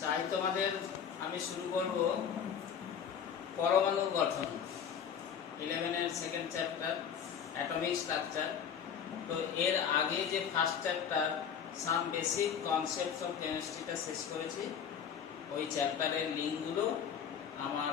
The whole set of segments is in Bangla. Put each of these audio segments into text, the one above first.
চাই তোমাদের আমি শুরু করব পরমাণুর গঠন 11 এর সেকেন্ড চ্যাপ্টার অ্যাটমিক স্ট্রাকচার। তো এর আগে যে first chapter some basic concepts of কেমিস্ট্রিটা শেষ করেছি, ওই চ্যাপ্টারের লিঙ্কগুলো আমার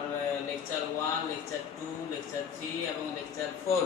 লেকচার 1, লেকচার 2, লেকচার 3 এবং লেকচার 4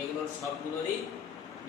এগুলোর সবগুলোরই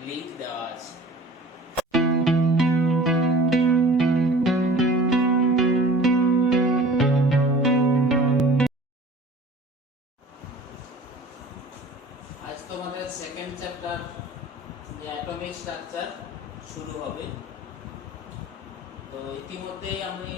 লিঙ্ক দেওয়া আছে। আজ তোমাদের সেকেন্ড চ্যাপ্টার যে অ্যাটমিক স্ট্রাকচার শুরু হবে। তো ইতিমধ্যেই আমি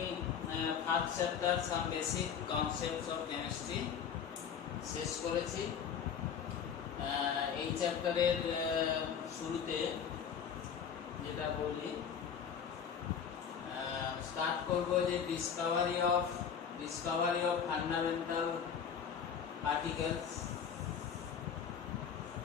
first chapter some basic concepts of chemistry শেষ করেছি। এই চ্যাপ্টারের শুরুতে যেটা বলি, স্টার্ট করব যে Discovery of fundamental particles,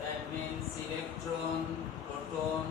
that means electron, proton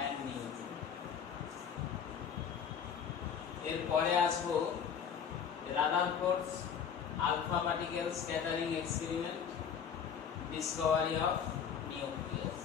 and neutron. এরপরে আসবো Rutherford's alpha particle scattering experiment, discovery of nucleus.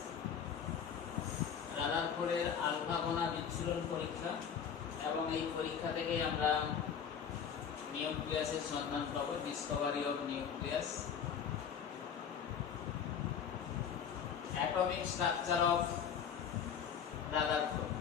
রাদারফোর্ডের আলফা কণা বিচ্ছুরণ পরীক্ষা, এবং এই পরীক্ষা থেকেই আমরা নিউক্লিয়াসের সন্ধান পাবো, Discovery of nucleus. Atomic structure of Rutherford,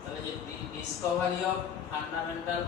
তাহলে যে ডিসকভারি অফ ফান্ডামেন্টাল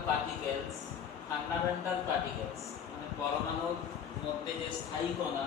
পার্টিকেলস মানে পরমাণুর মধ্যে যে স্থায়ী কণা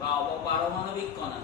বা অপারমাণবিক কণা,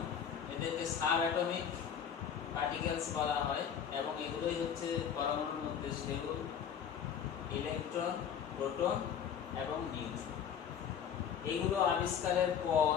এদেরকে সাব অ্যাটমিক পার্টিকেলস বলা হয়, এবং এগুলোই হচ্ছে পরমাণুর মধ্যে স্টেবল ইলেকট্রন, প্রোটন এবং নিউট্রন। এইগুলো আবিষ্কারের পর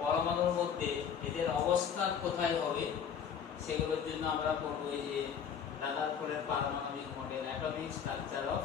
পরমাণুর মধ্যে এদের অবস্থান কোথায় হবে সেগুলোর জন্য আমরা পড়ব এই যে রাদারফোর্ডের পারমাণবিক model, atomic structure of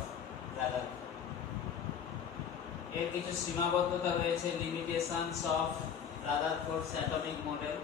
Rutherford. এর কিছু সীমাবদ্ধতা রয়েছে, লিমিটেশনস অফ রাদারফোর্ডস অ্যাটমিক মডেল।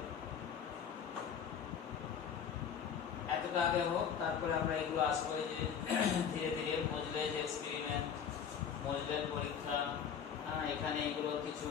এতটা আগে হোক, তারপরে আমরা এগুলো আসবো যে ধীরে ধীরে মোজলের এক্সপেরিমেন্ট, মোজলের পরীক্ষা, এখানে এগুলো কিছু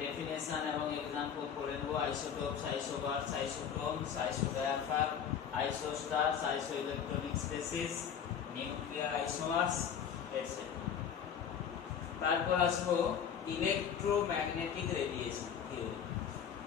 ডেফিনেশন এবং এক্সাম্পল করে নেব। Isotopes, isobars, isotones, isodiaphers, isosters, isoelectronic species, nuclear isomers etcetera. তারপর আসবো electromagnetic radiation theory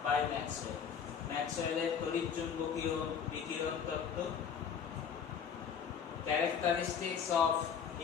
by Maxwell, ম্যাক্সওয়েলের তড়িৎচুম্বকীয় বিকিরণ তত্ত্ব, ক্যারেক্টারিস্টিক্স অফ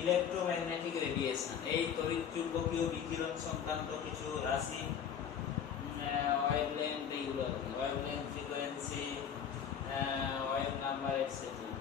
ইলেকট্রোম্যাগনেটিক রেডিয়েশন, এই তড়িৎচুম্বকীয় বিকিরণ সংক্রান্ত কিছু রাশি, ওয়েভলেংথ, এইগুলো wavelength, frequency, wave number etcetera.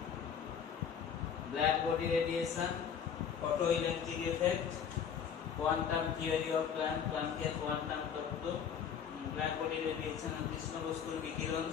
Black body radiation, photo electric effect, quantum theory of Planck, প্ল্যাঙ্কের কোয়ান্টাম তত্ত্ব, ব্ল্যাক বডি রেডিয়েশন, কৃষ্ণ বস্তুর বিকিরণ,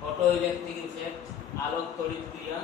ফটো ইলেকট্রিক এফেক্ট, আলোক তড়িৎ ক্রিয়া,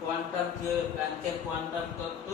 কোয়ান্টাম থিওরি, প্ল্যাঙ্কের কোয়ান্টাম তত্ত্ব,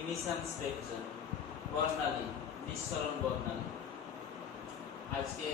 ইমিশন স্পেকট্রাম, বর্ণালী, নিঃসরণ বর্ণালী। আজকে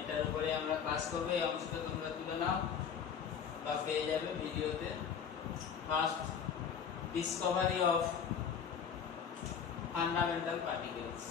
এটার উপরে আমরা ক্লাস করব। এই অংশটা তোমরা তুলে নাও বা পেয়ে যাবে ভিডিওতে। First, Discovery of fundamental particles.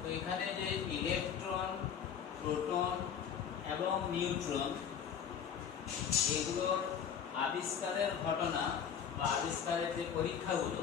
তো এখানে যে ইলেকট্রন, প্রোটন এবং নিউট্রন, এগুলোর আবিষ্কারের ঘটনা বা আবিষ্কারের যে পরীক্ষাগুলো,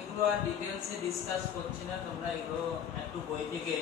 এগুলো আর ডিটেলসে ডিসকাস করছি না, তোমরা এগুলো একটু বই থেকে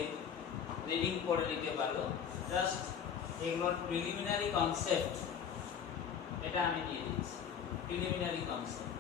রিডিং করে নিতে পারো। জাস্ট এগুলোর প্রিলিমিনারি কনসেপ্ট এটা আমি দিয়ে দিচ্ছি, প্রিলিমিনারি কনসেপ্ট।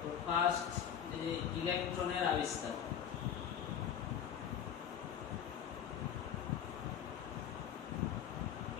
তো ফার্স্ট, যে ইলেকট্রনের আবিষ্কার।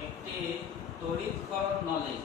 একটি তড়িৎকরণ নলে,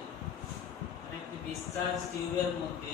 একটি ডিসচার্জ টিউবের মধ্যে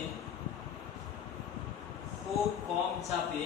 খুব কম চাপে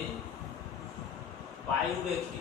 বায়ু রেখে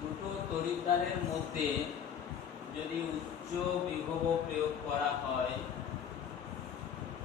দুটো তড়িৎদ্বারের মধ্যে যদি উচ্চ উচ্চ বিভব প্রয়োগ করা হয়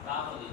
তাহলে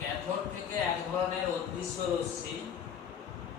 ক্যাথোড থেকে এক ধরনের অদৃশ্য রশ্মি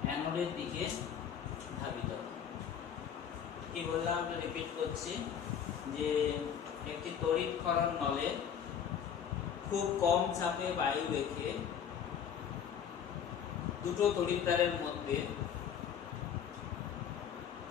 অ্যানোডের দিকে ধাবিত হয়। কি বললাম, আমি রিপিট করছি যে একটি তড়িৎ ক্ষরণ নলে খুব কম চাপে বায়ু রেখে দুটো তড়িৎদ্বারের মধ্যে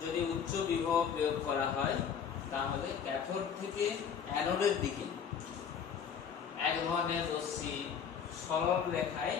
যদি উচ্চ বিভব প্রয়োগ করা হয় তাহলে ক্যাথোড থেকে অ্যানোডের দিকে এক ধরনের রশ্মি সরল রেখায়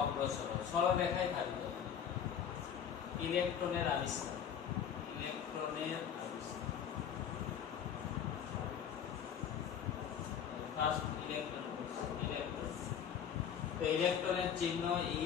অগ্রসর, সরল রেখায় ধাবিত হয়। ইলেকট্রনের আবিষ্কার, ইলেকট্রনের আবিষ্কার, ফার্স্ট ইলেকট্রন, ইলেকট্রন। তো ইলেকট্রনের চিহ্ন ই,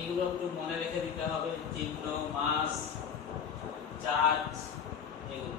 এগুলো একটু মনে রেখে দিতে হবে, চিহ্ন, মাস, চার্জ, এগুলো।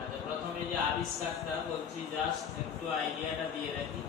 আচ্ছা, প্রথমে যে আবিষ্কারটা বলছি, জাস্ট একটু আইডিয়াটা দিয়ে রাখি।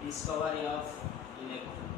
ডিসকভারি অফ ইলেকট্রন,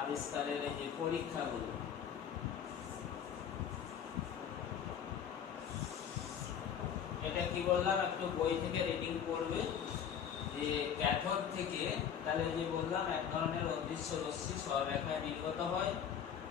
আবিষ্কারের এই যে পরীক্ষাগুলো, এটা কি বললাম, একটু বই থেকে রিডিং করবে যে ক্যাথোড থেকে, তাহলে যে বললাম এক ধরনের অদৃশ্য রশ্মি সরলরেখায় নির্গত হয়।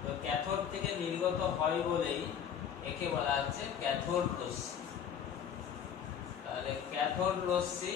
তো ক্যাথোড থেকে নির্গত হয় বলেই একে বলা হচ্ছে ক্যাথোড রশ্মি। তাহলে ক্যাথোড রশ্মি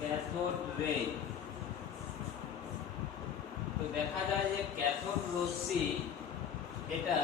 ক্যাথোড রে। তো দেখা যায় যে ক্যাথোড রশ্মি এটা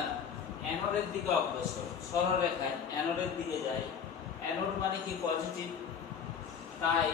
অ্যানোডের দিকে অগ্রসর, সরলরেখায় অ্যানোডের দিকে যায়। অ্যানোড মানে কি পজিটিভ, তাই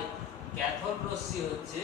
ক্যাথোড রশ্মি হচ্ছে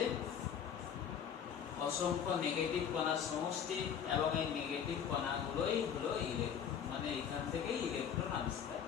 অসংখ্য নেগেটিভ কণার সমষ্টি এবং এই নেগেটিভ কণাগুলোই হলো ইলেকট্রন, মানে এখান থেকেই ইলেকট্রন আবিষ্কার।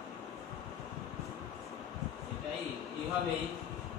এটাই এইভাবেই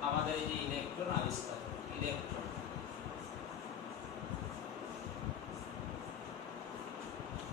আমাদের এই যে ইলেকট্রন আবিষ্কার, ইলেকট্রন।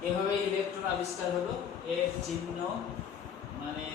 এভাবে ইলেকট্রন আবিষ্কার হলো। এর চিহ্ন মানে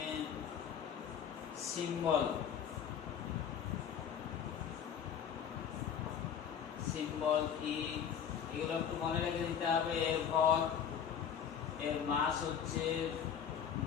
সিম্বল, সিম্বল ই, এগুলো একটু মনে রেখে দিতে হবে। এর ভর, এর মাস হচ্ছে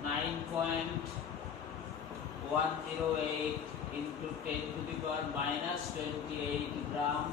9.108 into 10 to the power minus 28 gram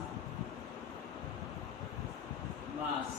mass.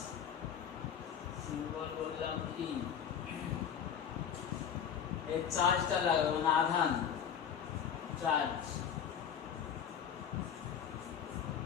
Symbol বললাম ই। এর চার্জটা লাগবে, মানে আধান, চার্জ,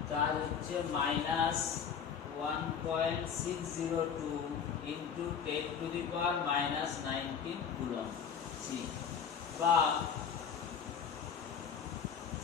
চার্জ হচ্ছে -1.602 into 10 to the power -19 coulomb C, বা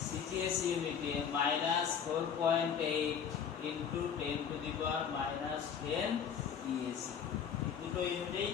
সিজিএস ইউনিটে -4.8 into 10 to the power -10 ইএসি। দুটো ইউনিটেই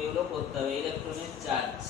এগুলো করতে হবে, ইলেকট্রনের চার্জ।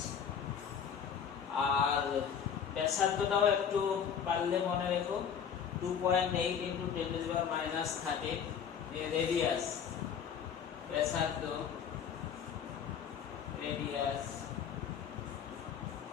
আর ব্যাসার্ধটাও একটু পারলে মনে রেখো, 2.8 into 10 to the power -13 radius, ব্যাসার্ধ, radius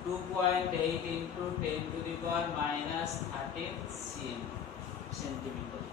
2.8 into 10 to the power -13 centimetre.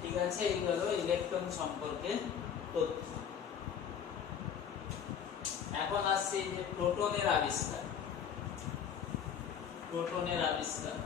ঠিক আছে, এই হলো ইলেকট্রন সম্পর্কে তথ্য। এখন আসছে যে প্রোটনের আবিষ্কার, প্রোটনের আবিষ্কার।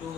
তো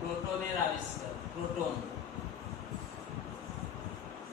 প্রোটনের আবিষ্কার, প্রোটন,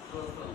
প্রোটন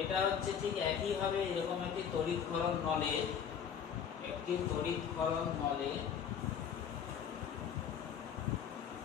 এটা হচ্ছে ঠিক একই ভাবে এরকম একটি তড়িৎ ক্ষরণ নলে, একটি তড়িৎ ক্ষরণ নলে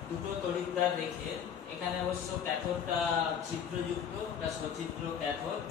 দুটো তড়িৎদ্বার রেখে, এখানে অবশ্য ক্যাথোডটা ছিদ্রযুক্ত, একটা সছিদ্র ক্যাথোড,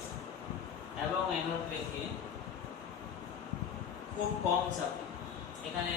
এবং অ্যানোড রেখে খুব কম চাপে, এখানে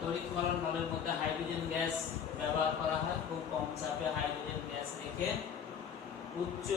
তড়িৎ ক্ষরণ নলের মধ্যে হাইড্রোজেন গ্যাস ব্যবহার করা হয়। খুব কম চাপে হাইড্রোজেন গ্যাস রেখে উচ্চ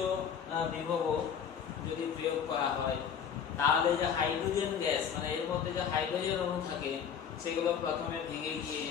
বিভব যদি প্রয়োগ করা হয়, তাহলে যে হাইড্রোজেন গ্যাস মানে এর মধ্যে যে হাইড্রোজেন অণু থাকে সেগুলো প্রথমে ভেঙে গিয়ে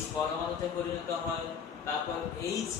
H পরমাণুতে পরিণত হয়। তারপর H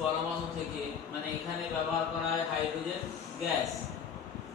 পরমাণু থেকে মানে এখানে ব্যবহার করা হয় হাইড্রোজেন গ্যাস,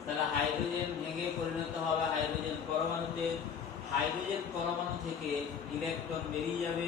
তাহলে হাইড্রোজেন ভেঙে পরিণত হবে হাইড্রোজেন পরমাণুতে। হাইড্রোজেন পরমাণু থেকে ইলেকট্রন বেরিয়ে যাবে,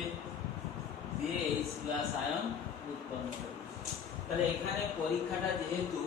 দিয়ে H+ আয়ন উৎপন্ন করবে। তাহলে এখানে পরীক্ষাটা যেহেতু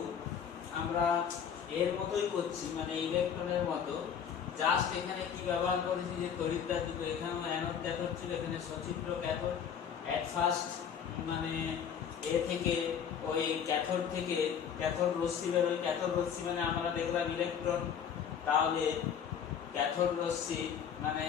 আমরা এর মতোই করছি মানে ইলেকট্রনের মতো, জাস্ট এখানে কি ব্যবহার করেছি যে তড়িৎদ্বার দুটো, এখানে অ্যানোড ক্যাথোড ছিল, এখানে সচিত্র ক্যাথোড। এট ফার্স্ট মানে এ থেকে ওই ক্যাথোড থেকে ক্যাথোড রশ্মি বেরোয়, ক্যাথোড রশ্মি মানে আমরা দেখলাম ইলেকট্রন, তাহলে ক্যাথোড রশ্মি মানে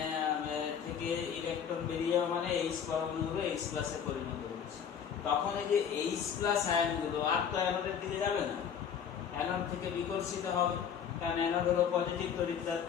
থেকে ইলেকট্রন বেরিয়ে যাওয়া মানে H পরমাণুগুলো H+ এ পরিণত হচ্ছে। তখন এই যে H+ আয়নগুলো আর তো অ্যানোডের দিকে যাবে না, অ্যানোড থেকে বিকর্ষিত হবে, কারণ অ্যানোড হলো পজিটিভ তড়িৎদ্বার।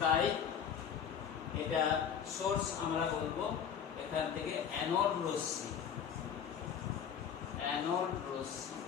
তাই এটা সোর্স আমরা বলবো এখান থেকে অ্যানোড রশ্মি, অ্যানোড রশ্মি,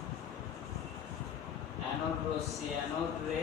অ্যানোড রশ্মি, অ্যানোড রে,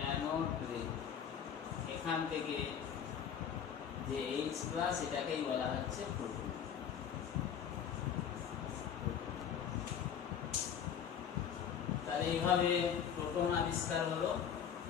অ্যানোড রে। এখান থেকে যে H+ এটাকেই বলা হচ্ছে প্রোটন। তাহলে এইভাবে প্রোটন আবিষ্কার হলো।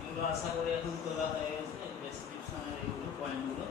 এগুলো আশা করি এখন তোলা হয়ে গেছে, ডেসক্রিপশনের এইগুলো পয়েন্টগুলো।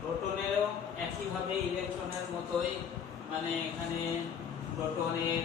প্রোটনেরও একইভাবে ইলেকট্রনের মতোই মানে এখানে প্রোটনের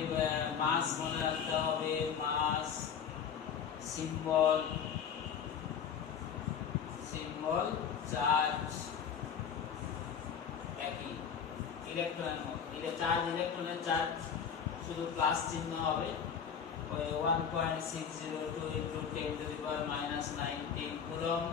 মাস মনে রাখতে হবে, মাস, সিম্বল, চার্জ একই ইলেকট্রনের মতো। চার্জ ইলেকট্রনের চার্জ শুধু প্লাস চিহ্ন হবে, ওই 1.602 × 10⁻⁻19 কুলম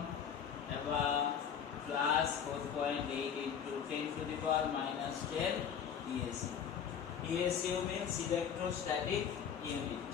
এবং plus 4.8 × 10⁻⁻10 ESU। ESU means electrostatic unit।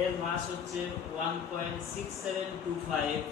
এর মাস হচ্ছে 1.6725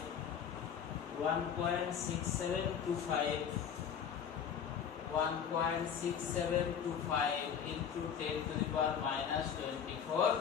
into 10⁻24,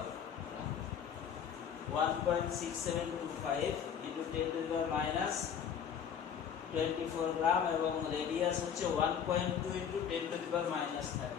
1.6725 into 10⁻24 গ্রাম, এবং রেডিয়াস হচ্ছে 1.2 into 10⁻13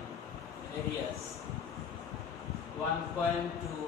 রেডিয়াস, 1.2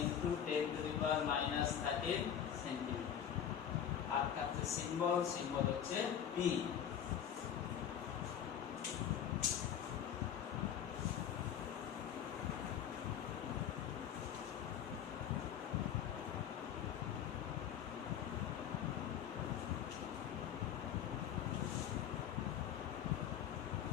into 10⁻13 সেন্টিমিটার। আর কাছে সিম্বল হচ্ছে P।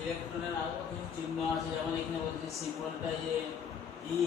ইলেকট্রনের আরো কিছু চিহ্ন আছে, যেমন এখানে বলছে সিম্বলটা যে ই,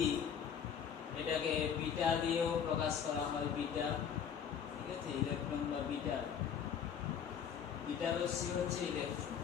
এটাকে বিটা দিয়েও প্রকাশ করা হয়, বিটা। ঠিক আছে, ইলেকট্রন বা বিটা, বিটা রশ্মি হচ্ছে ইলেকট্রন।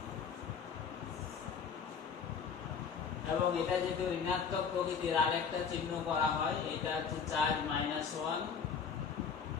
এবং এটা যেহেতু ঋণাত্মক প্রকৃতির, আরেকটা চিহ্ন করা হয়, এটা হচ্ছে চার্জ -1,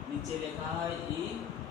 নিচে লেখা হয় ই,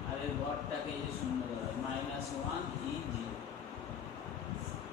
আর এর ভরটাকে এই যে শূন্য দেওয়া হয় -1 E0।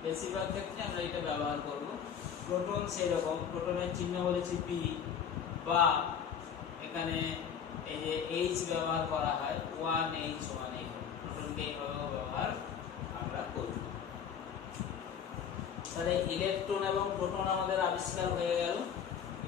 বেশিরভাগ ক্ষেত্রে আমরা এটা ব্যবহার করব। প্রোটন সেই রকম, প্রোটনের চিহ্ন বলেছি P, বা এখানে এই যে H ব্যবহার করা হয় 1H1, প্রোটনকে এইভাবে ব্যবহার আমরা করব। তাহলে ইলেকট্রন এবং প্রোটন আমাদের আবিষ্কার হয়ে গেল।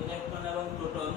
ইলেকট্রন এবং প্রোটন,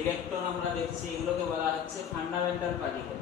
ইলেকট্রন আমরা দেখছি এগুলোকে বলা হচ্ছে ফান্ডামেন্টাল পার্টিকেল,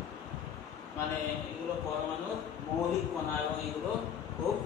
মানে এগুলো পরমাণুর মৌলিক কণা, এবং এগুলো খুব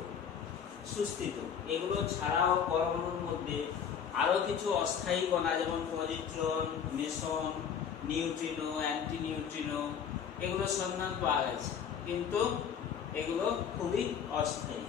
সুস্থিত। এগুলো ছাড়াও পরমাণুর মধ্যে আরো কিছু অস্থায়ী কণা, যেমন positron, Mason, neutrino, anti neutrino, এগুলোর সন্ধান পাওয়া গেছে, কিন্তু এগুলো খুবই অস্থায়ী।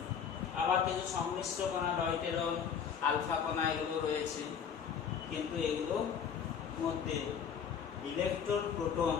আবার কিছু সংমিশ্র কণা, ডয়টেরন, আলফা কণা, এগুলো রয়েছে, কিন্তু এগুলোর মধ্যে ইলেকট্রন, প্রোটন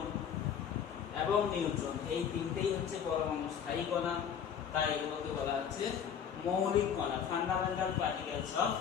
এবং নিউট্রন, এই তিনটেই হচ্ছে পরমাণু স্থায়ী কণা, তাই এগুলোকে বলা হচ্ছে মৌলিক কণা, ফান্ডামেন্টাল পার্টিকেলস অফ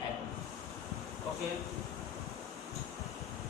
অ্যাটম। ওকে,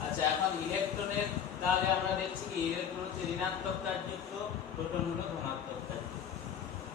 আচ্ছা এখন ইলেকট্রনের তাহলে আমরা দেখছি কি ইলেকট্রন হচ্ছে ঋণাত্মক চার্জযুক্ত, প্রোটন হলো ধনাত্মক চার্জযুক্ত।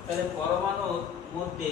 তাহলে পরমাণুর মধ্যে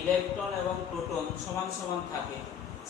ইলেকট্রন এবং প্রোটন সমান সমান থাকে,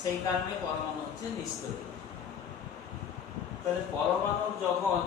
সেই কারণে পরমাণু হচ্ছে নিস্তরীয়। তাহলে পরমাণুর যখন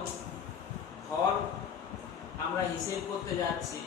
ভর আমরা হিসেব করতে যাচ্ছি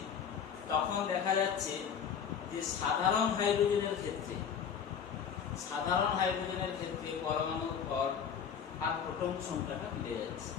তখন দেখা যাচ্ছে যে সাধারণ হাইড্রোজেনের ক্ষেত্রে পরমাণুর ভর আর প্রোটন সংখ্যাটা মিলে যাচ্ছে।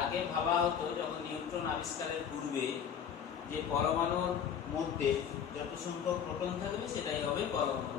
আগে ভাবা হতো যখন নিউট্রন আবিষ্কারের পূর্বে যে পরমাণুর মধ্যে যত সংখ্যক প্রোটন থাকবে সেটাই হবে পরমাণু,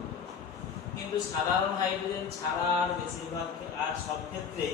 কিন্তু সাধারণ হাইড্রোজেন ছাড়া আর বেশিরভাগ আর সব ক্ষেত্রে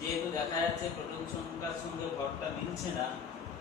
যেহেতু দেখা যাচ্ছে প্রোটন সংখ্যার সঙ্গে ভরটা মিলছে না,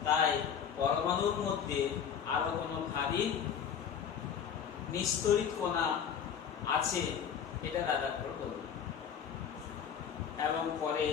তাই পরমাণুর মধ্যে আরো কোনো ভারী নিস্তরিত কণা আছে এটা রাদারফোর্ড বলল। এবং পরে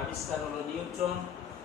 আবিষ্কার হলো নিউট্রন,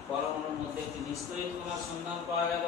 পরমাণুর মধ্যে একটি নিস্তরিত কণার সন্ধান পাওয়া গেল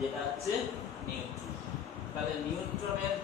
যেটা হচ্ছে নিউট্রন। তাহলে নিউট্রনের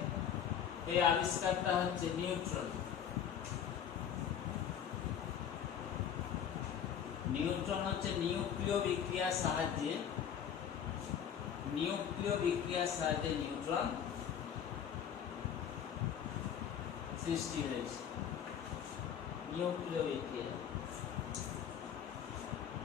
এই আবিষ্কারটা হচ্ছে নিউট্রন। নিউট্রন হচ্ছে নিউক্লিয় বিক্রিয়ার সাহায্যে নিউট্রন সৃষ্টি হয়েছে। নিউক্লিয় বিক্রিয়া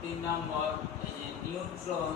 3 নম্বর এই যে নিউট্রন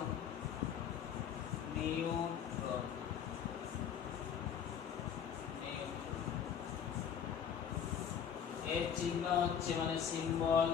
এর চিহ্ন হচ্ছে মানে সিম্বল,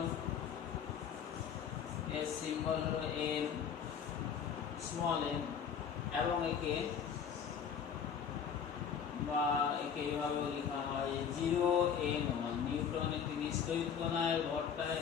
এর সিম্বল হলো এন, স্মল এন, এবং একে এইভাবে লেখা হয় 0n1। নিউট্রন একটি নিস্তরিত কণা, এর ভরটায়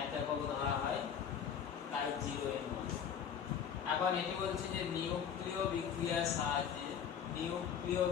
1 একক ধরা হয়, তাই 0n1। এখন এটি বলছে যে নিউক্লিয় বিক্রিয়ার সাহায্যে নিউক্লিয়ার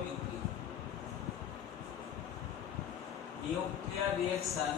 রিঅ্যাকশন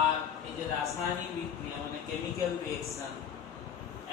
আর এই যে রাসায়নিক বিক্রিয়া মানে কেমিক্যাল রিঅ্যাকশন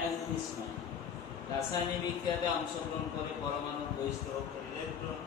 এক জিনিস নয়। রাসায়নিক বিক্রিয়াতে অংশগ্রহণ করে পরমাণুর বহিঃস্থ ইলেকট্রন,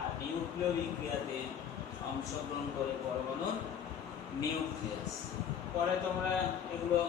আর নিউক্লিয় বিক্রিয়াতে অংশগ্রহণ করে পরমাণুর নিউক্লিয়াস। পরে তোমরা এগুলো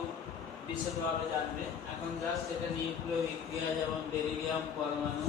বিশদভাবে জানবে, এখন জাস্ট এটা নিউক্লিয় বিক্রিয়া। যেমন বেরিলিয়াম পরমাণু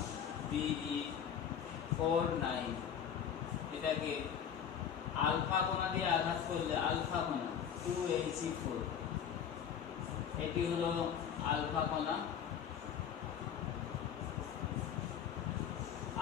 Be49, এটাকে আলফা কণা দিয়ে আঘাত করলে আলফা কণা 2He4, এটি হলো আলফা কণা।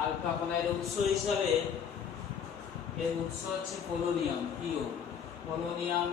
আলফা কণার উৎস হিসাবে এর উৎস হচ্ছে পোলোনিয়াম, পোলোনিয়াম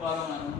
পরমাণু,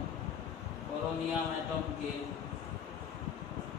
পোলোনিয়াম অ্যাটমকে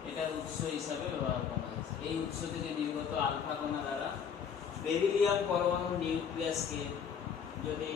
এটার উৎস হিসাবে ব্যবহার করা হয়েছে। এই উৎস থেকে নির্গত আলফা কণা দ্বারা বেরিলিয়াম পরমাণুর নিউক্লিয়াসকে যদি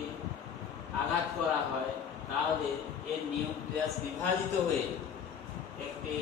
আঘাত করা হয় তাহলে এর নিউক্লিয়াস বিভাজিত হয়ে একটি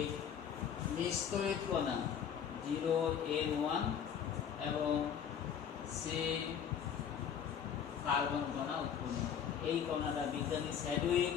নিস্তরিত কণা 0n1 এবং সে কার্বন কণা উৎপন্ন করে। এই কণাটা বিজ্ঞানী স্যাডউইক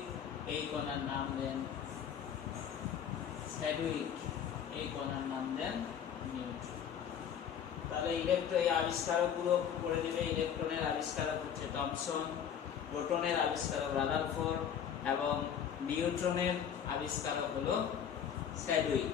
এই কণার নাম দেন নিউট্রন। তাহলে এই আবিষ্কারকগুলো করে দিবে। ইলেকট্রনের আবিষ্কারক হচ্ছে টমসন, প্রোটনের আবিষ্কারক রাদারফোর্ড এবং নিউট্রনের আবিষ্কারক হলো স্যাডউইক।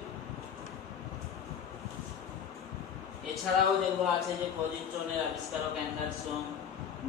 এছাড়াও যেগুলো আছে যে পজিট্রনের আবিষ্কারক অ্যান্ডারসন,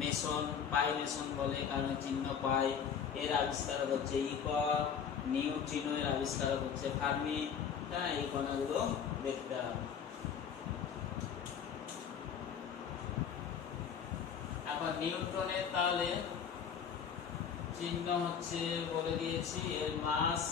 মেসন, পাই মেসন বলে কারণ চিহ্ন পাই, এর আবিষ্কারক হচ্ছে নিউট্রিনো, এর আবিষ্কারক হচ্ছে ফার্মি। হ্যাঁ, এই কণাগুলো দেখতে হবে। এখন নিউট্রনের তাহলে চিহ্ন হচ্ছে বলে দিয়েছি, এর মাস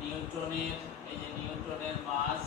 নিউট্রনের, এই যে নিউট্রনের মাস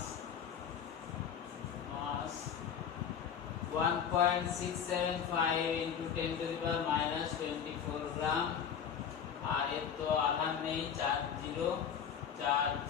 1.675 × 10⁻⁻24 গ্রাম, আর এর তো আধান নেই, চার্জ,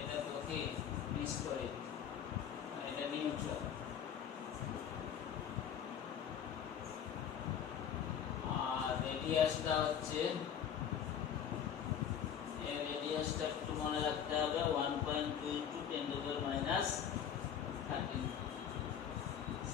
এটা তো কি নিষ্ক্রিয়, এটা নিউট্রন। আর রেডিয়াসটা হচ্ছে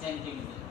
সেন্টিমিটার।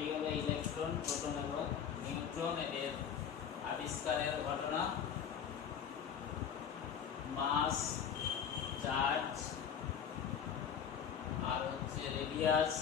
এই হলো ইলেকট্রন, প্রোটন এবং নিউট্রন, এদের আবিষ্কারের ঘটনা, মাস, চার্জ আর হচ্ছে রেডিয়াস।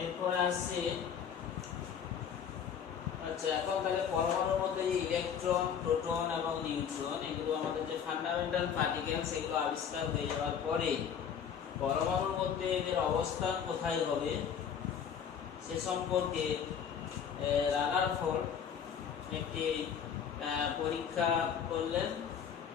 এরপরে আসছে আচ্ছা, এখন তাহলে পরমাণুর মধ্যে যে ইলেকট্রন, প্রোটন এবং নিউট্রন, এগুলো আমাদের যে ফান্ডামেন্টাল পার্টিকেলস, এগুলো আবিষ্কার হয়ে যাওয়ার পরে পরমাণুর মধ্যে এদের অবস্থান কোথায় হবে সে সম্পর্কে রাদারফোর্ড একটি পরীক্ষা করলেন।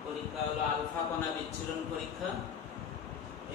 পরীক্ষা হলো আলফা কণা বিচ্ছুরণ পরীক্ষা।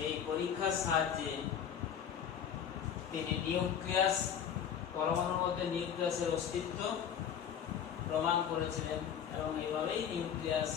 এই পরীক্ষার সাহায্যে তিনি নিউক্লিয়াস, পরমাণুর মধ্যে নিউক্লিয়াসের অস্তিত্ব প্রমাণ করেছিলেন এবং এইভাবেই নিউক্লিয়াস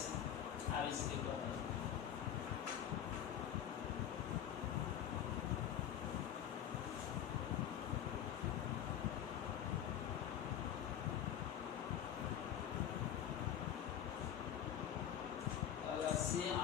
আবিষ্কৃত হয়।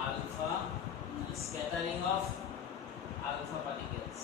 Alpha scattering of alpha particles,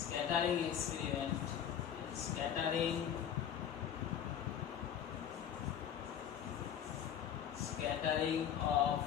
scattering experiment, scattering of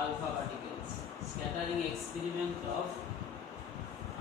alpha particles, scattering experiment of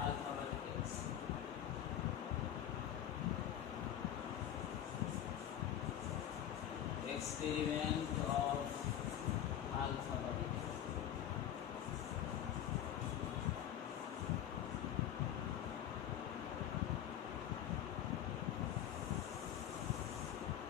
alpha particles. Experiment of alpha particles.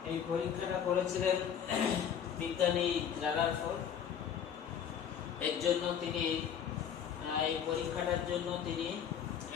এই পরীক্ষাটা করেছিলেন বিজ্ঞানী রাদারফোর্ড। এর জন্য তিনি এই পরীক্ষাটার জন্য তিনি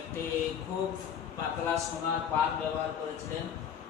একটি খুব পাতলা সোনার পাত ব্যবহার করেছিলেন,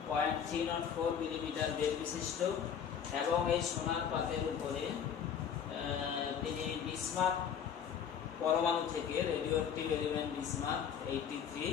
0.304 মিলিমিটার বেধ বিশিষ্ট, এবং এই সোনার পাতের উপরে তিনি বিসমাথ পরমাণু থেকে রেডিও অ্যাক্টিভ এলিমেন্ট বিসমাথ 83,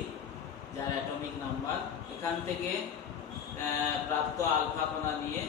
যার অ্যাটমিক নাম্বার, এখান থেকে প্রাপ্ত আলফা কণা নিয়ে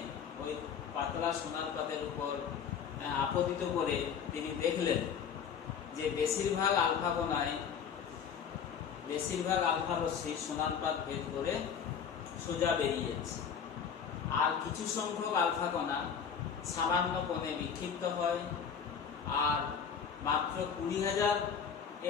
ওই পাতলা সোনার পাতের উপর আপতিত করে তিনি দেখলেন যে বেশিরভাগ আলফা কণায়, বেশিরভাগ আলফা রশ্মি সোনার পাত ভেদ করে সোজা বেরিয়ে যাচ্ছে, আর কিছু সংখ্যক আলফা কণা সামান্য কোণে বিক্ষিপ্ত হয়, আর মাত্র 20,000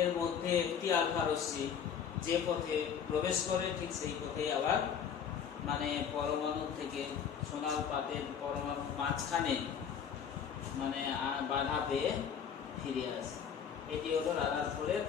এর মধ্যে একটি আলফা রশ্মি যে পথে প্রবেশ করে ঠিক সেই পথেই আবার মানে পরমাণু থেকে সোনার পাতের পরমাণু মাঝখানে মানে বাধা পেয়ে ফিরে আসে। এটি হলো রাদারফোর্ডের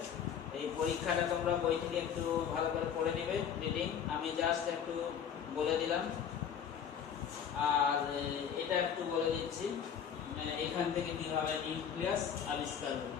এই পরীক্ষাটা। তোমরা বই থেকে একটু ভালো করে পড়ে নেবে রিডিং, আমি জাস্ট একটু বলে দিলাম। আর এটা একটু বলে দিচ্ছি এখান থেকে কিভাবে নিউক্লিয়াস আবিষ্কার হলো।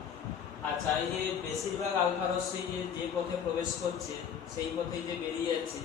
আচ্ছা, এই যে বেশিরভাগ আলফা রশ্মি যে পথে প্রবেশ করছে সেই পথেই যে বেরিয়ে যাচ্ছে,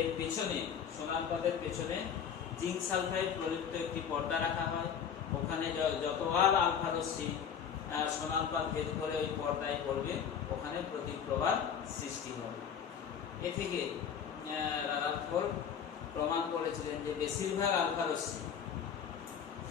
এর পেছনে সোনার পাতের পেছনে জিঙ্ক সালফাইড প্রযুক্ত একটি পর্দা রাখা হয়। ওখানে যতবার আলফা রশ্মি সোনার পাত ভেদ করে ওই পর্দায় পড়বে, ওখানে প্রতিপ্রবাহ সৃষ্টি হবে। এ থেকে রাদারফোর্ড প্রমাণ করেছিলেন যে বেশিরভাগ আলফা রশ্মি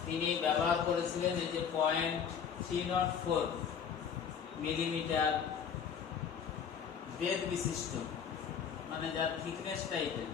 তিনি ব্যবহার করেছিলেন এই যে 0.304 মিলিমিটার বেধ বিশিষ্ট, মানে যার থিকনেস টাইপের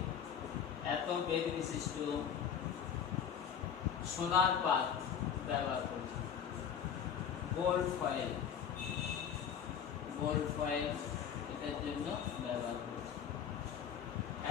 এত বেধ বিশিষ্ট সোনার পাত ব্যবহার করেছে। গোল্ড ফয়েল এটার জন্য ব্যবহার করেছে,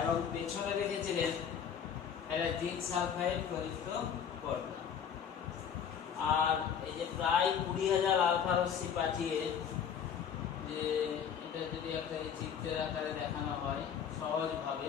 এবং পেছনে রেখেছিলেন একটা জিঙ্ক সালফাইড প্রযুক্ত পর্দা। আর এই যে প্রায় 20,000 আলফা রশ্মি পাঠিয়ে যে এটা যদি একটা চিত্রের আকারে দেখানো হয় সহজভাবে,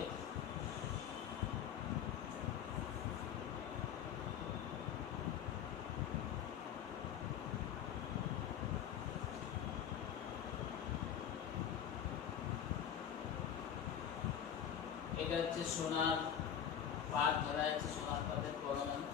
এটা হচ্ছে সোনার পাত, ধরা যাচ্ছে সোনার পাতের পরমাণু,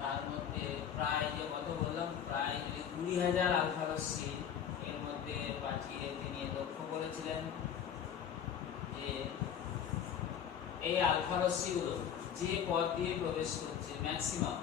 তার মধ্যে প্রায় যে কত বললাম, প্রায় 20,000 আলফা রশ্মি এর মধ্যে পাঠিয়ে তিনি লক্ষ্য করেছিলেন যে এই আলফা রশ্মিগুলো যে পথ দিয়ে প্রবেশ করছে ম্যাক্সিমাম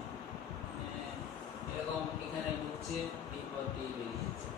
এরকম এখানে ঢুকছে, এই পথ দিয়ে বেরিয়ে যাচ্ছে।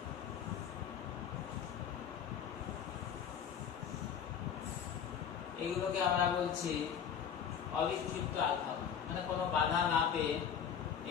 এইগুলোকে আমরা বলছি অবিক্ষিপ্ত আলফা, মানে কোনো বাধা না পেয়ে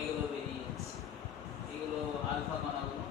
এগুলো বেরিয়ে যাচ্ছে। এগুলো আলফা কণাগুলো,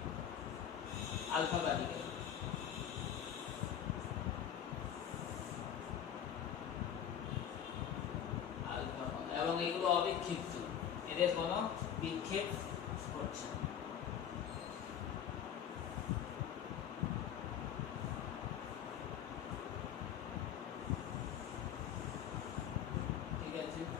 আলফা পার্টিকেল। আলফা কণা এবং এগুলো অবিক্ষিপ্ত, এদের কোনো বিক্ষেপ ঘটছে না।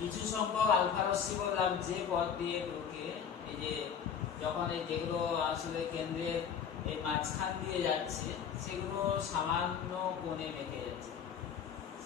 কিছু সংখ্যক আলফা রশ্মি বললাম যে পথ দিয়ে ঢুকে, এই যে যখন এই যেগুলো আসলে কেন্দ্রের এই মাঝখান দিয়ে যাচ্ছে সেগুলো সামান্য কোণে বেঁকে যাচ্ছে,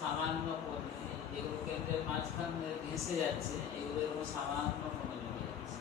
সামান্য কোণে, যেগুলো কেন্দ্রের মাঝখান ঘেঁষে যাচ্ছে এগুলো এরকম সামান্য কোণে বেঁকে যাচ্ছে,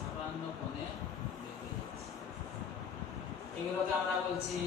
সামান্য কোণে বেঁকে যাচ্ছে। এগুলোকে আমরা বলছি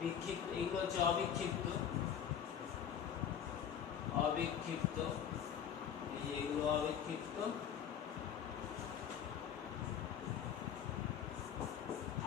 বিক্ষিপ্ত, এগুলো হচ্ছে অবিক্ষিপ্ত, অবিক্ষিপ্ত, এগুলো অবিক্ষিপ্ত।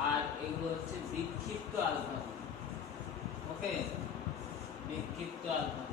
আর এগুলো হচ্ছে বিক্ষিপ্ত আলফা, ওকে, বিক্ষিপ্ত আলফা।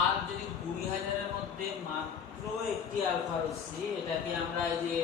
আর যদি 20,000-এর মধ্যে মাত্র একটি আলফা রশ্মি, এটাকে আমরা এই যে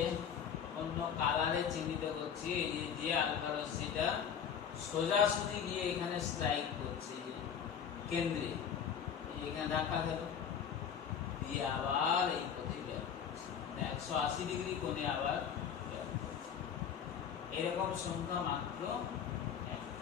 অন্য কালারে চিহ্নিত করছি, এই যে আলফা রশ্মিটা সোজাসুজি গিয়ে এখানে স্ট্রাইক করছে কেন্দ্রে, এখানে ধাক্কা খেল দিয়ে আবার এই পথে বের করছে, 180 ডিগ্রি কোণে আবার বের করছে। এরকম সংখ্যা মাত্র একটা।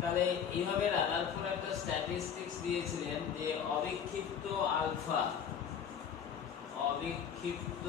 তাহলে এইভাবে রাদারফোর্ড একটা স্ট্যাটিস্টিক্স দিয়েছিলেন যে অবিক্ষিপ্ত আলফা, অবিক্ষিপ্ত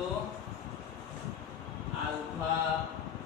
আলফা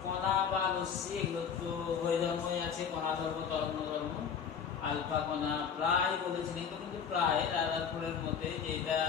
কণা বা রশ্মি, এগুলো তো উভয় ধর্মই আছে, কণা ধর্ম তরঙ্গ ধর্ম। আলফা কণা প্রায় বলেছিলেন, কিন্তু প্রায় রাদারফোর্ডের মধ্যে যেটা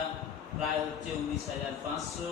প্রায় হচ্ছে 19,500,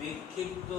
বিক্ষিপ্ত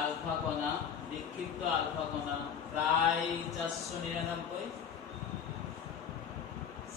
আলফা কণা, বিক্ষিপ্ত আলফা কণা প্রায় 499,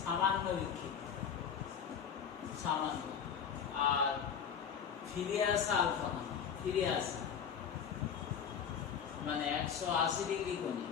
সামান্য বিক্ষিপ্ত, সামান্য। আর ফিরে আসা আলফা কণা, ফিরে আসা মানে 180 ডিগ্রি কোণে,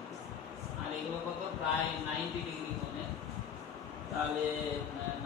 আর এগুলো কত প্রায় 90 ডিগ্রি কোণে, তাহলে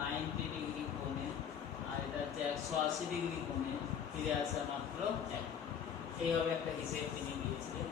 90 ডিগ্রি কোণে, আর এটা হচ্ছে 180 ডিগ্রি কোণে, ফিরে আসা মাত্র এক। এইভাবে একটা হিসেব তিনি দিয়েছিলেন।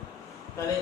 তাহলে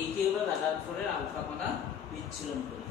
এইটি হলো রাদারফোর্ডের আলফা কণা বিচ্ছুরণ করি।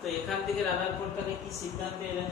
তো এখান থেকে রাদারফোর্ড তাহলে কি সিদ্ধান্ত এলেন,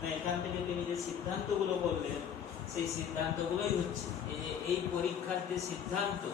না এখান থেকে তিনি যে সিদ্ধান্তগুলো বললেন সেই সিদ্ধান্তগুলোই হচ্ছে এই যে এই পরীক্ষার যে সিদ্ধান্ত,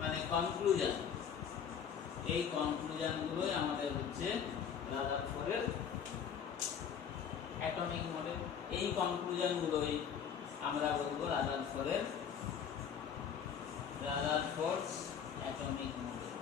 মানে কনক্লুশন, এই কনক্লুশনগুলোই আমাদের হচ্ছে রাদারফোর্ডের অ্যাটমিক মডেল। এই কনক্লুশনগুলোই আমরা বলবো রাদারফোর্ডস অ্যাটমিক মডেল।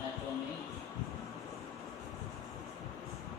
অ্যাটমিক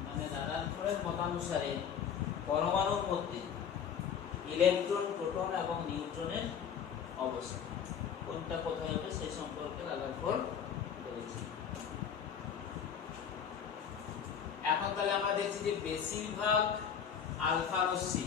মানে রাদারফোর্ডের মতানুসারে পরমাণুর মধ্যে ইলেকট্রন, প্রোটন এবং নিউট্রনের অবস্থান কোনটা কোথায় হবে সেই সম্পর্কে রাদারফোর্ড বলেছে। এখন তাহলে আমরা দেখছি যে বেশিরভাগ আলফা রশ্মি,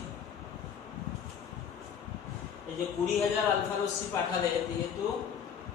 এই যে 20,000 আলফা রশ্মি পাঠালে, যেহেতু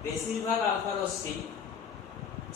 বেশিরভাগ আলফা রশ্মি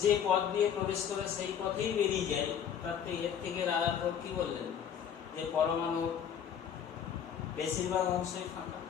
যে পথ দিয়ে প্রবেশ করে সেই পথেই বেরিয়ে যায়, তাতে এর থেকে রাদারফোর্ড কি বললেন যে পরমাণুর বেশিরভাগ অংশই ফাঁকা,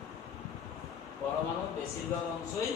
পরমাণুর বেশিরভাগ অংশই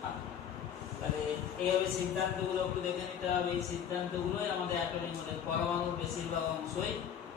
ফাঁকা। তাহলে এইভাবে সিদ্ধান্তগুলো একটু দেখে নিতে হবে। এই সিদ্ধান্তগুলোই আমাদের অ্যাটমিক মডেল, পরমাণুর বেশিরভাগ অংশই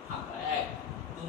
ফাঁকা। এক। 2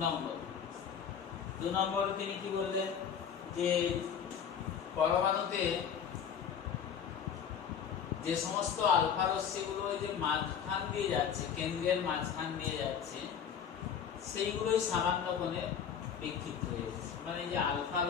নম্বর তিনি কি বললেন যে পরমাণুতে যে সমস্ত আলফা রশ্মিগুলো ওই যে মাঝখান দিয়ে যাচ্ছে, কেন্দ্রের মাঝখান দিয়ে যাচ্ছে, সেইগুলোই সামান্য কোণে বিক্ষিপ্ত হয়ে যাচ্ছে। মানে যে আলফা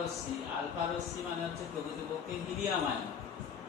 রশ্মি মানে হচ্ছে প্রকৃতপক্ষে হিলিয়াম আয়ন,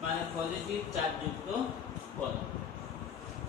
মানে পজিটিভ চার্জযুক্ত কণা।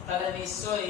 তাহলে নিশ্চয়ই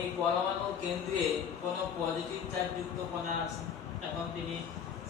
এই পরমাণুর কেন্দ্রে কোনো পজিটিভ চার্জযুক্ত কণা আছে। এখন তিনি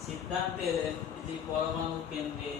সিদ্ধান্তে এলেন যে পরমাণু কেন্দ্রে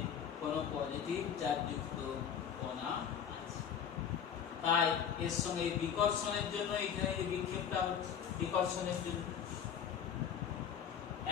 কোনো পজিটিভ চার্জযুক্ত কণা আছে। তাই এর সঙ্গে বিকর্ষণের জন্য এখানে যে বিক্ষেপটা হচ্ছে বিকর্ষণের জন্য,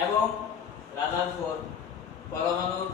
এবং রাদারফোর্ড পরমাণুর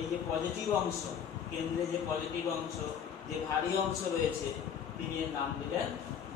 এই যে পজিটিভ অংশ, কেন্দ্রে যে পজিটিভ অংশ, যে ভারী অংশ রয়েছে, তিনি এর নাম দিলেন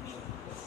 নিউক্লিয়াস।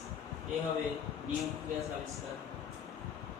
এইভাবে নিউক্লিয়াস আবিষ্কার,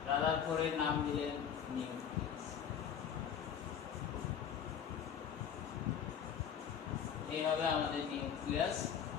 রাদারফোর্ডের নাম দিলেন নিউক্লিয়াস। এইভাবে আমাদের নিউক্লিয়াস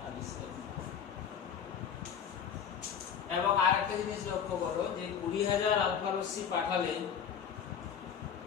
আবিষ্কার। এবং আরেকটা জিনিস লক্ষ্য করো যে 20,000 আলফা রশ্মি পাঠালে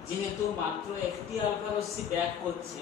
যেহেতু মাত্র একটি আলফা রশ্মি ব্যাক করছে,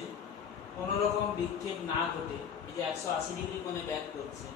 কোন রকম বিক্ষেপ না ঘটে, এই যে 180 ডিগ্রি কোণে ব্যাক করছে,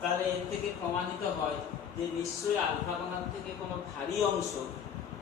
তাহলে এর থেকে প্রমাণিত হয় যে নিশ্চয়ই আলফা কণার থেকে কোনো ভারী অংশ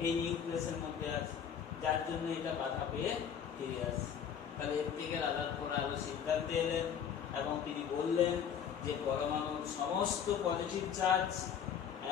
এই নিউক্লিয়াসের মধ্যে আছে, যার জন্য এটা বাধা পেয়ে ফিরে আসে। তাহলে এর থেকে রাদারফোর্ড আরো সিদ্ধান্তে এলেন এবং তিনি বললেন যে পরমাণুর সমস্ত পজিটিভ চার্জ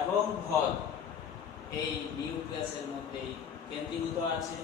এবং ভর এই নিউক্লিয়াসের মধ্যেই কেন্দ্রীভূত আছে।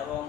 এবং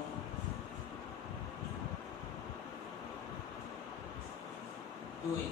দুই,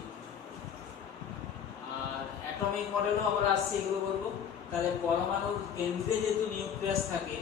আর অ্যাটমিক মডেলও আমরা আসছে, এগুলো বলবো। তাহলে পরমাণুর কেন্দ্রে যেহেতু নিউক্লিয়াস থাকে,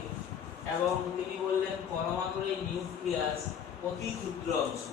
এবং তিনি বললেন পরমাণুর এই নিউক্লিয়াস অতি ক্ষুদ্র অংশ,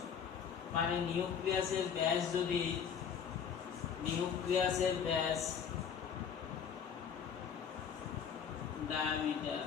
মানে নিউক্লিয়াসের ব্যাস যদি ডায়ামিটার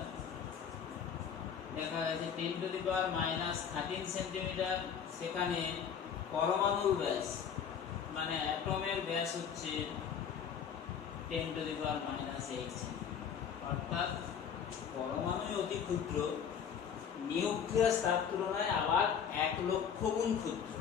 দেখা গেছে 10⁻³ সেন্টিমিটার, সেখানে পরমাণুর ব্যাস মানে অ্যাটমের ব্যাস হচ্ছে 10⁻⁸ সেন্টিমিটার। অর্থাৎ পরমাণু অতি ক্ষুদ্র, নিউক্লিয়াস তার তুলনায় আবার 1 লক্ষ গুণ ক্ষুদ্র।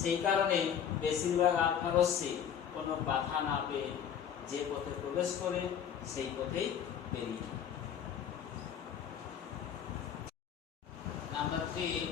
সেই কারণে বেশিরভাগ আলফা রশ্মি কোনো বাধা না পেয়ে যে পথে প্রবেশ করে সেই পথেই বেরিয়ে যায়। নাম্বার 3,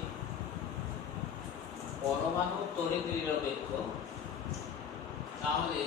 পরমাণু তড়িৎ নিরপেক্ষ। তাহলে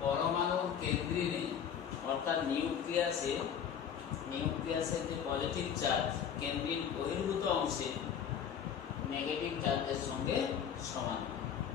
পরমাণুর কেন্দ্রে অর্থাৎ নিউক্লিয়াসের যে পজিটিভ চার্জ কেন্দ্রের বহির্ভূত অংশে নেগেটিভ চার্জের সঙ্গে সমান,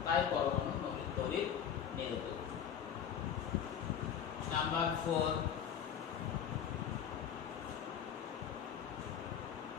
তাই পরমাণু তড়িৎ নিরপেক্ষ। নাম্বার 4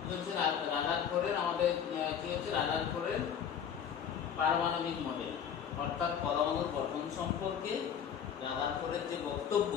হচ্ছে রাদারফোর্ডের আমাদের কি হচ্ছে রাদারফোর্ডের পারমাণবিক মডেল, অর্থাৎ পরমাণুর গঠন সম্পর্কে রাদারফোর্ডের যে বক্তব্য,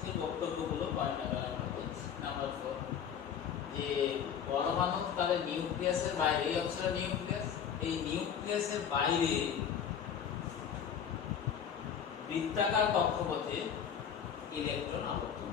সেই বক্তব্যগুলো পয়েন্ট আকারে আমরা বলছি। নাম্বার 4 যে পরমাণু তাহলে নিউক্লিয়াসের বাইরে, এই অংশটা নিউক্লিয়াস, এই নিউক্লিয়াসের বাইরে বৃত্তাকার কক্ষপথে ইলেকট্রন আবর্তন,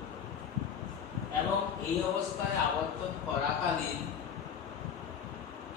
এবং এই অবস্থায় আবর্তন করাকালীন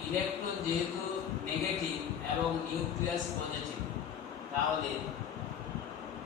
ইলেকট্রন যেহেতু নেগেটিভ এবং নিউক্লিয়াস পজিটিভ, তাহলে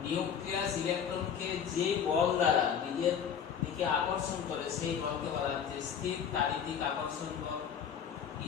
নিউক্লিয়াস ইলেকট্রনকে যে বল দ্বারা নিজের দিকে আকর্ষণ করে সেই বলকে বলা হচ্ছে স্থির তাড়িতিক আকর্ষণ বল,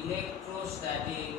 electrostatic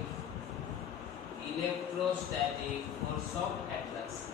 force of attraction.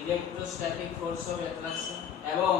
Electrostatic force of attraction. এবং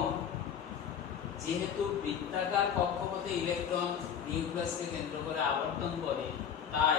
যেহেতু বৃত্তাকার কক্ষপথে ইলেকট্রন নিউক্লিয়াসকে কেন্দ্র করে আবর্তন করে, তাই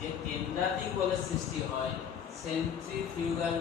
যে কেন্দ্রাতিক বলের সৃষ্টি হয় সেন্ট্রিফিউগাল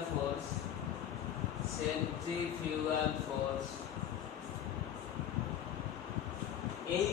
ফোর্স, এই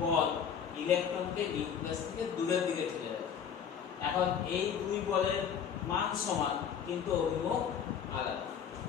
বল ইলেকট্রনকে নিউক্লিয়াস থেকে দূরের দিকে ঠেলে রাখে। এখন এই দুই বলের মান সমান কিন্তু অভিমুখ আলাদা।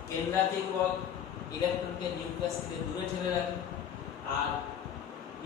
কেন্দ্রাতিক বল ইলেকট্রনকে নিউক্লিয়াস থেকে দূরে ঠেলে রাখে, আর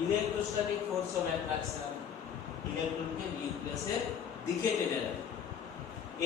ইলেকট্রোস্ট্যাটিক ফোর্স অফ অ্যাট্রাকশন ইলেকট্রনকে নিউক্লিয়াসের দিকে টেনে রাখে।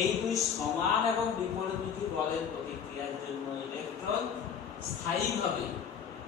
এই দুই সমান এবং বিপরীতমুখী বলের প্রতিক্রিয়ার জন্য ইলেকট্রন স্থায়ীভাবে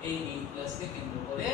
এই নিউক্লিয়াসকে কেন্দ্র করে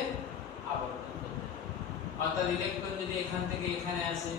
আবর্তন করতে পারে। অর্থাৎ ইলেকট্রন যদি এখান থেকে এখানে আসে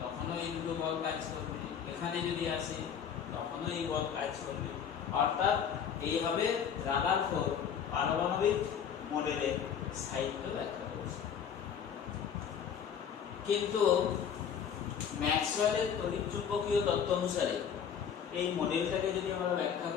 তখনও এই দুটো বল কাজ করবে, এখানে যদি আসে তখনও এই বল কাজ করবে। অর্থাৎ এইভাবে রাদারফোর্ড পারমাণবিক মডেলের স্থায়িত্ব ব্যাখ্যা করেছে। কিন্তু ম্যাক্সওয়েলের তড়িৎচুম্বকীয় তত্ত্ব অনুসারে এই মডেলটাকে যদি আমরা ব্যাখ্যা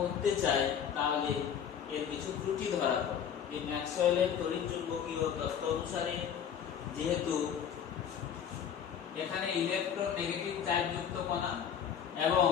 করতে চাই তাহলে এর কিছু ত্রুটি ধরা পড়ে। এই ম্যাক্সওয়েলের তড়িৎচুম্বকীয় তত্ত্ব অনুসারে যেহেতু এখানে ইলেকট্রন নেগেটিভ চার্জযুক্ত কণা এবং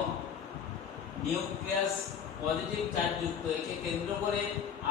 নিউক্লিয়াস পজিটিভ চার্জযুক্ত, একে কেন্দ্র করে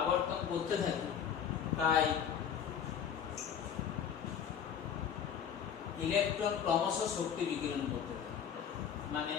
আবর্তন করতে থাকে, তাই ইলেকট্রন ক্রমশ শক্তি বিকিরণ করতে থাকে। মানে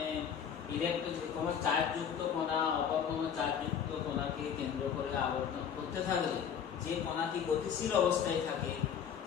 ইলেকট্রন কোনো চার্জযুক্ত কণা অপর কোনো চার্জযুক্ত কণাকে কেন্দ্র করে আবর্তন করতে থাকলে যে কণাটি গতিশীল অবস্থায় থাকে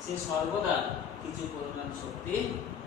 সে সর্বদা কিছু পরিমাণ শক্তি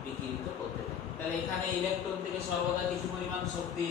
বিকিরিত করতে থাকে। তাহলে এখানে ইলেকট্রন থেকে সর্বদা কিছু পরিমাণ শক্তি,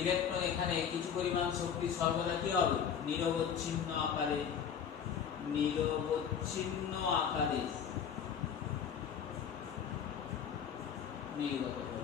ইলেকট্রন এখানে কিছু পরিমাণ শক্তি সর্বদা কি হবে? নিরবচ্ছিন্ন আকারে নির্গত হবে।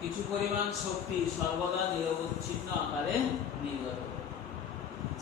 কিছু পরিমাণ শক্তি সর্বদা নিরবচ্ছিন্ন আকারে নির্গত হবে,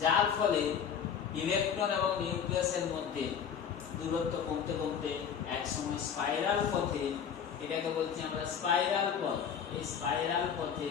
যার ফলে ইলেকট্রন এবং নিউক্লিয়াসের মধ্যে দূরত্ব কমতে কমতে একসময় স্পাইরাল পথে, এটাকে বলছি আমরা স্পাইরাল পথ, এই স্পাইরাল পথে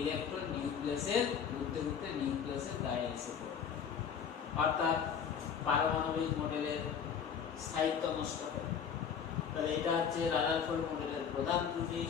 ইলেকট্রন নিউক্লিয়াসের ঘুরতে ঘুরতে নিউক্লিয়াসের গায়ে এসে পড়ে, অর্থাৎ পারমাণবিক মডেলের স্থায়িত্ব নষ্ট করে। তাহলে এটা হচ্ছে রাদারফোর্ড মডেলের প্রধান ত্রুটি।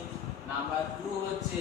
নাম্বার 2 হচ্ছে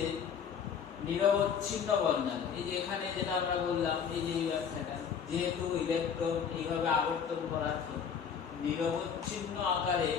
নিরবচ্ছিন্ন বর্ণালী। এই যে এখানে যেটা আমরা বললাম, এই যে ব্যাখ্যাটা, যেহেতু ইলেকট্রন এইভাবে আবর্তন করার নিরবচ্ছিন্ন আকারে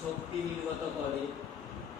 শক্তি নির্গত করে,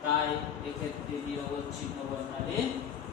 তাই এক্ষেত্রে নিরবচ্ছিন্ন বর্ণালী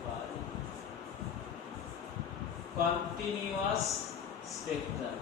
পাওয়া যায়। কন্টিনিউয়াস স্পেকট্রাম,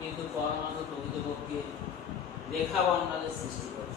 কিন্তু পরমাণু প্রকৃতপক্ষে রেখা বর্ণালীর সৃষ্টি করে,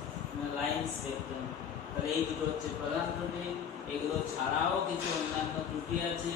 লাইন স্পেকট্রাম। তাহলে এই দুটো হচ্ছে প্রধান ত্রুটি। এগুলো ছাড়াও কিছু অন্যান্য ত্রুটি আছে,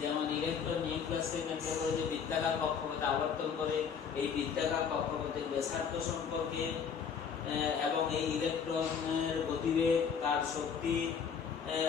যেমন ইলেকট্রন নিউক্লিয়াসকে কেন্দ্র করে যে বৃত্তাকার কক্ষপথে আবর্তন করে, এই বৃত্তাকার কক্ষপথের ব্যাসার্ধ সম্পর্কে এবং এই ইলেকট্রনের গতিবেগ, তার শক্তি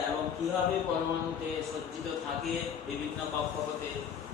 এবং কিভাবে পরমাণুতে সজ্জিত থাকে বিভিন্ন কক্ষপথে,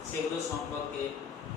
সেগুলো সম্পর্কে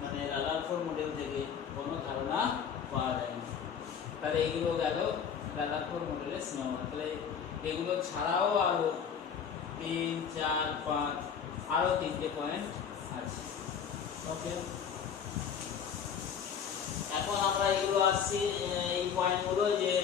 মানে রাদারফোর্ড মডেল থেকে কোনো ধারণা পাওয়া যায় না। তাহলে এগুলো গেল রাদারফোর্ড মডেলের সীমাবদ্ধতা। তাহলে এগুলো ছাড়াও আরো 3, 4, 5 আরো 3টে পয়েন্ট আছে। ওকে, এখন আমরা এগুলো আসছি এই পয়েন্টগুলো, যে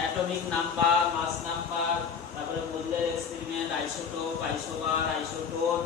অ্যাটমিক নাম্বার, মাস নাম্বার, তারপরে মোজেলার experiment, isotope, isobar, isotone,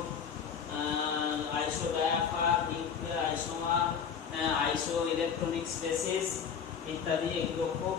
isodiaphere, nuclear, isomer, isoelectronic species ইত্যাদি। এগুলো খুব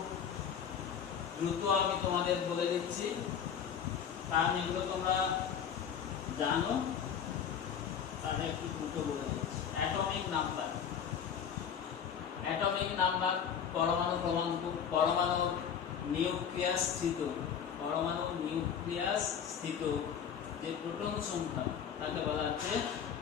দ্রুত আমি তোমাদের বলে দিচ্ছি, কারণ এগুলো তোমরা জানো, তাহলে একটু দ্রুত বলে দিচ্ছি। অ্যাটমিক নাম্বার পরমাণু নিউক্লিয়াস স্থিত যে প্রোটন সংখ্যা তাকে বলা হচ্ছে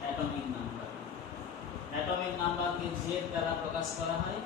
অ্যাটমিক নাম্বার। অ্যাটমিক নাম্বারকে জেড দ্বারা প্রকাশ করা হয়।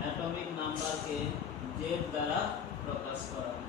অ্যাটমিক নাম্বারকে জেড দ্বারা প্রকাশ করা হয়।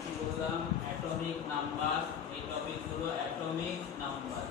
কি বললাম? Atomic number. এই টপিকগুলো অ্যাটমিক নাম্বার।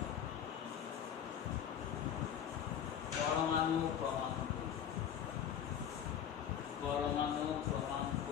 পরমাণু ক্রমাঙ্ক,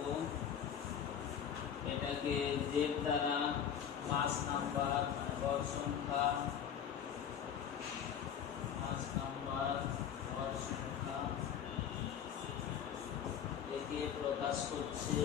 এটাকে জেড দ্বারা, মাস নাম্বার ভর সংখ্যা, একে প্রকাশ করছে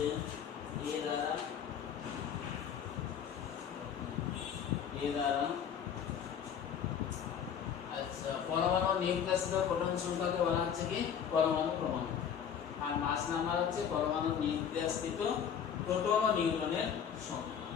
এ দ্বারা। আচ্ছা, পরমাণু নিউক্লিয়াসে প্রোটন সংখ্যাকে বলা হচ্ছে কি পরমাণু ক্রমাঙ্ক, আর মাস নাম্বার হচ্ছে পরমাণু নিউক্লিয়াসকৃত প্রোটন ও নিউট্রনের সংখ্যা।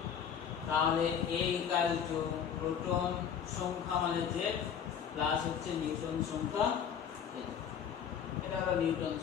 তাহলে A = প্রোটন সংখ্যা মানে জেড প্লাস হচ্ছে নিউট্রন সংখ্যা, এটা হলো নিউট্রন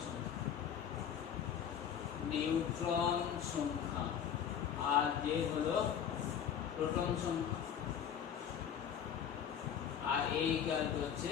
সংখ্যা, আর যে হলো প্রোটন সংখ্যা, আর A = হচ্ছে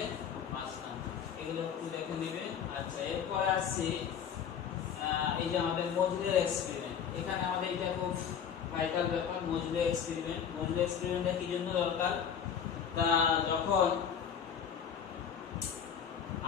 মাস নাম্বার। এগুলো একটু দেখে নেবে। আচ্ছা, এরপর আসছে এই যে আমাদের মোজেলার এক্সপেরিমেন্ট। এখানে আমাদের এটা খুব ভাইটাল ব্যাপার মোজলে এক্সপেরিমেন্ট। মোজলে এক্সপেরিমেন্টটা কি জন্য দরকার? তা যখন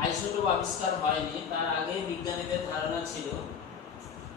আইসোটোপ আবিষ্কার হয়নি তার আগে বিজ্ঞানীদের ধারণা ছিল,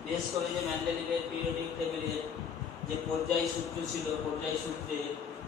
বিশেষ করে যে মেন্ডেলিভের পিরিয়ডিক টেবিলের যে পর্যায় সূত্র ছিল, পর্যায় সূত্রে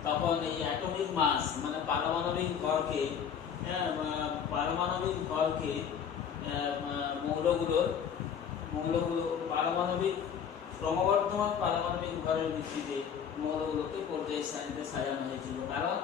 তখন এই অ্যাটমিক মাস মানে পারমাণবিক ভরকে মৌলগুলো পারমাণবিক ক্রমবর্ধমান পারমাণবিক ভরের ভিত্তিতে মৌলগুলোকে পর্যায় সারণীতে সাজানো হয়েছিল। কারণ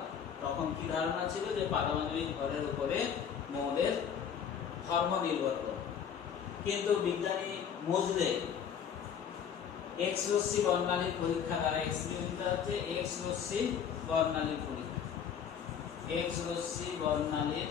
তখন কি ধারণা ছিল যে পারমাণবিক ভরের উপরে মৌলের ধর্ম নির্ভর করে। কিন্তু বিজ্ঞানী মোজলে এক্স রশ্মি বর্ণালীর পরীক্ষা দ্বারা, এক্সপেরিমেন্টটা হচ্ছে এক্স রশ্মি বর্ণালীর পরীক্ষা, এক্স রশ্মি বর্ণালীর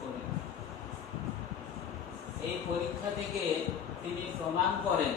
পরীক্ষা। এই পরীক্ষা থেকে তিনি প্রমাণ করেন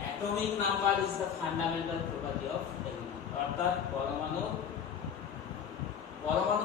atomic number is the fundamental property of element, অর্থাৎ পরমাণু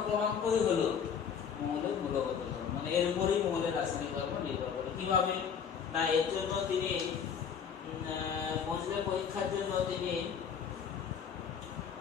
ক্রমাঙ্কই হলো মৌলের মূলগত ধর্ম, মানে এর উপরই মৌলের রাসায়নিক ধর্ম নির্ভর করে। কিভাবে না, এর জন্য তিনি মোজলে পরীক্ষার জন্য তিনি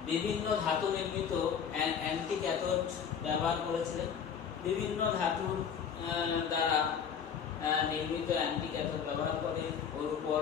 বিভিন্ন ধাতু নির্মিত অ্যান্টি ক্যাথোড ব্যবহার করেছিলেন। বিভিন্ন ধাতুর দ্বারা নির্মিত অ্যান্টি ক্যাথোড ব্যবহার করে ওর উপর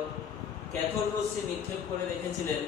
ক্যাথোড রশ্মি নিক্ষেপ করে দেখেছিলেন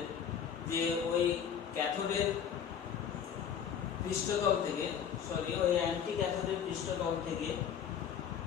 যে ওই ক্যাথোডের পৃষ্ঠতল থেকে ওই অ্যান্টি ক্যাথোডের পৃষ্ঠতল থেকে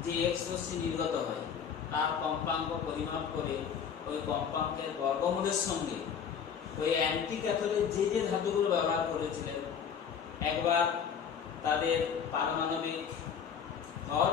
যে এক্স রশ্মি নির্গত হয় তার কম্পাঙ্ক পরিমাপ করে ওই কম্পাঙ্কের বর্গমূলের সঙ্গে ওই অ্যান্টি ক্যাথোডের যে যে ধাতুগুলো ব্যবহার করেছিলেন একবার তাদের পারমাণবিক ভর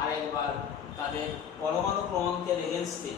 আর একবার তাদের পরমাণু ক্রমাঙ্কের এগেনস্টে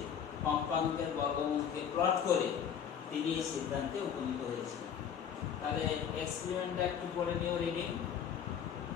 কম্পাঙ্কের বর্গমূলকে প্লট করে তিনি এই সিদ্ধান্তে উপনীত হয়েছিলেন। তাহলে এক্সপেরিমেন্টটা একটু পড়ে নিও রিডিং,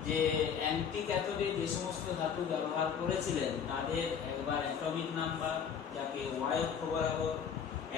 যে অ্যান্টি ক্যাথোডে যে সমস্ত ধাতু ব্যবহার করেছিলেন তাদের একবার অ্যাটমিক নাম্বার যাকে ওয়াই অক্ষ বরাবর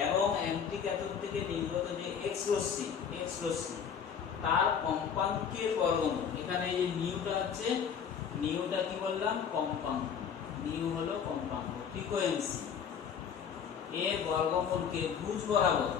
এবং অ্যান্টি ক্যাথোড থেকে নির্গত যে এক্স রশ্মি তার কম্পাঙ্কের বর্গমূল, এখানে এই যে নিউটা হচ্ছে, নিউটা কি বললাম কম্পাঙ্ক, নিউ হলো কম্পাঙ্ক, ফ্রিকোয়েন্সি, এর বর্গমূলকে ভুজ বরাবর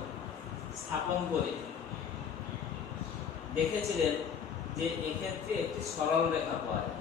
স্থাপন করে দেখেছিলেন যে এক্ষেত্রে একটি সরল রেখা পাওয়া যায়,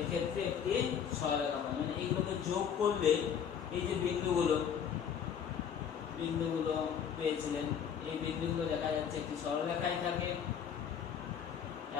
এক্ষেত্রে একটি সরল রেখা পাওয়া যায়, মানে এইগুলোকে যোগ করলে এই যে বিন্দুগুলো পেয়েছিলেন, এই বিন্দুগুলো দেখা যাচ্ছে একটি সরল রেখায় থাকে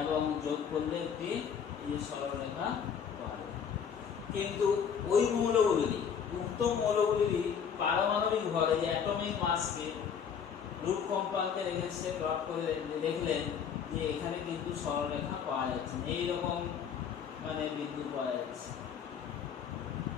এবং যোগ করলে একটি এই যে সরল রেখা পাওয়া যায়। কিন্তু ওই উক্ত মৌলগুলি পারমাণবিক ভরে যে অ্যাটমিক মাসকে রূপ কম্পাঙ্কের এগেনস্টে প্লট করে দেখলেন যে এখানে কিন্তু সরলরেখা পাওয়া যাচ্ছে না, এইরকম মানে বিন্দু পাওয়া যাচ্ছে,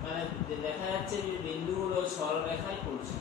মানে দেখা যাচ্ছে যে বিন্দুগুলো সরলরেখায় পড়ছে,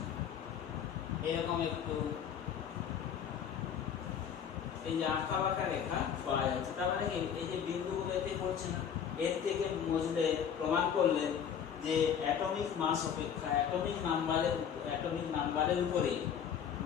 এরকম একটু এই যে আঁকা বাঁকা রেখা পাওয়া যাচ্ছে। তার মানে এই যে বিন্দুগুলো এতে পড়ছে না, এর থেকে মোজলে প্রমাণ করলেন যে অ্যাটমিক মাস অপেক্ষা অ্যাটমিক নাম্বারের উপরে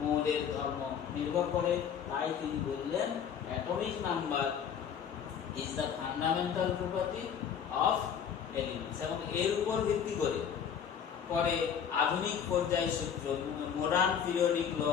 মৌলের ধর্ম নির্ভর করে। তাই তিনি বললেন atomic number is the fundamental property of elements, এবং এর উপর ভিত্তি করে পরে আধুনিক পর্যায় সূত্র মডার্ন পিরিয়ডিক ল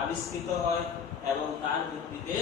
আবিষ্কৃত হয় এবং তার ভিত্তিতে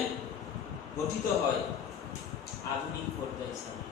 গঠিত হয় আধুনিক পর্যায় সারণী।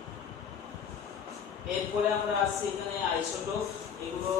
এরপরে আমরা আসছি এখানে আইসোটোপ, এগুলো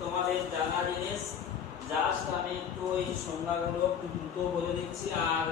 তোমাদের জানা জিনিস, জাস্ট আমি একটু এই সংজ্ঞাগুলো একটু দ্রুত বলে দিচ্ছি আর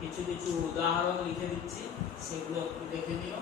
কিছু কিছু উদাহরণ লিখে দিচ্ছি, সেগুলো একটু দেখে নিও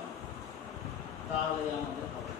তাহলে আমাদের হবে।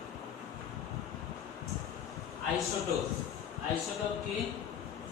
আইসোটোপ কি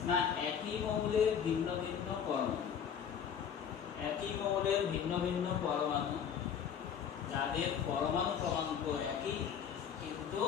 না, একই মৌলের ভিন্ন ভিন্ন পরমাণু যাদের পরমাণু ক্রমাঙ্ক একই কিন্তু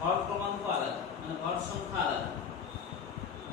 ভর ক্রমাঙ্ক আলাদা, মানে ভর সংখ্যা আলাদা,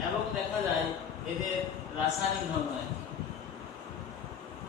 এবং দেখা যায় এদের রাসায়নিক ধর্ম একই।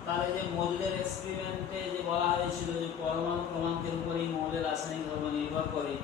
তাহলে যে মোজলের এক্সপেরিমেন্টে যে বলা হয়েছিল যে পরমাণু ক্রমাঙ্কের উপরেই মৌলের রাসায়নিক ধর্ম নির্ভর করে,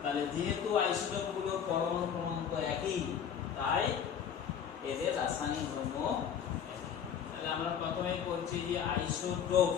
তাহলে যেহেতু আইসোটোপগুলোর পরমাণু ক্রমাঙ্ক একই তাই এদের রাসায়নিক ধর্ম একই। তাহলে আমরা প্রথমেই পড়ছি যে আইসোটোপ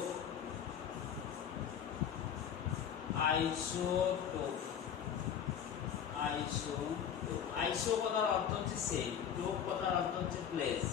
আইসো কথার অর্থ হচ্ছে সেম, টোপ কথার অর্থ হচ্ছে প্লেস,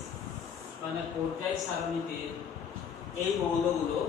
মানে পর্যায় সারণীতে এই মৌলগুলো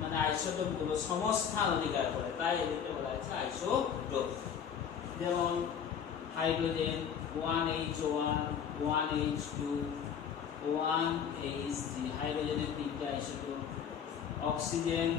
মানে আইসোটোপগুলো সমস্থান অধিকার করে, তাই এদেরকে বলা হচ্ছে আইসোটোপ। যেমন হাইড্রোজেন 1H1 1H2 1H3, হাইড্রোজেনের 3টা isotope. Oxygen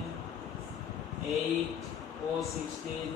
8O16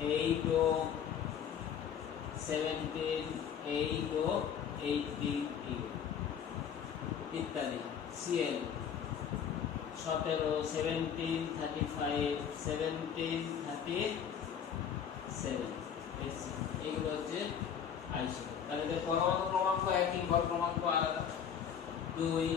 8O17 8O18 ইত্যাদি। Cl 17 17 35 17 37, এইগুলো হচ্ছে আইসোটোপ। তাহলে এদের পরমাণু ক্রমাঙ্ক একই, ভর ক্রমাঙ্ক আলাদা 2।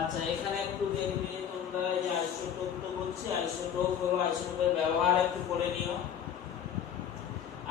আচ্ছা, এখানে একটু দেখবে তোমরা, এই আইসোটোপ তো বলছি, আইসোটোপ হলো আইসোটোপের ব্যবহার একটু করে নিও।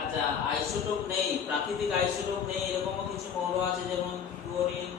আচ্ছা, আইসোটোপ নেই, প্রাকৃতিক আইসোটোপ নেই এরকমও কিছু মৌল আছে, যেমন ক্লোরিন,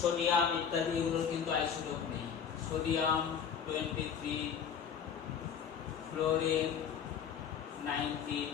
সোডিয়াম ইত্যাদি, এগুলোর কিন্তু আইসোটোপ নেই। সোডিয়াম 23, ফ্লোরিন 19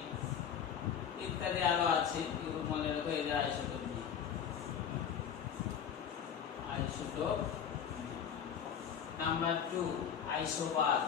ইত্যাদি আরো আছে, এগুলো মনে রাখো, এদের আইসোটোপ নেই। Isotope number 2 isobar.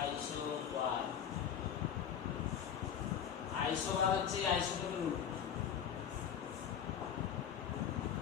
Isobar isobar হচ্ছে আইসোটোপের উল্টো,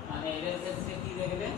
মানে এদের ক্ষেত্রে কি দেখবে,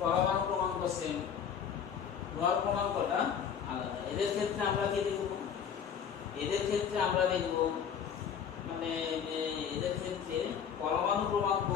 পরমাণু ক্রমাঙ্ক সেম, ভর ক্রমাঙ্কটা আলাদা। এদের ক্ষেত্রে আমরা কি দেখব, এদের ক্ষেত্রে আমরা দেখব মানে এদের ক্ষেত্রে পরমাণু ক্রমাঙ্ক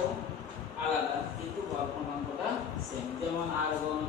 আলাদা কিন্তু ভর ক্রমাঙ্কটা সেম। যেমন আর্গন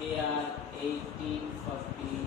Ar 18 40,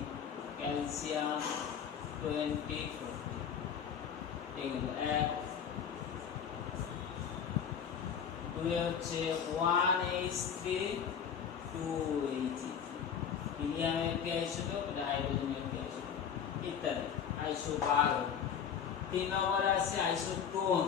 ক্যালসিয়াম 20 40, এগুলো এক। দুই হচ্ছে 1H3 2H3, হিলিয়ামের একটি আইসোটোপ, এটা হাইড্রোজেনের একটি আইসোটোপ ইত্যাদি। আইসোবার। 3 নম্বরে আছে আইসোটোন।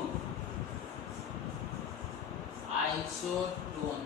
আইসোটোন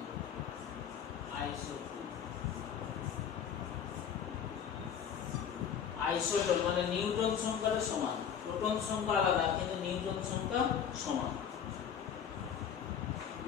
আইসোটোন মানে নিউটন সংখ্যাটা সমান, প্রোটন সংখ্যা আলাদা কিন্তু নিউটন সংখ্যা সমান।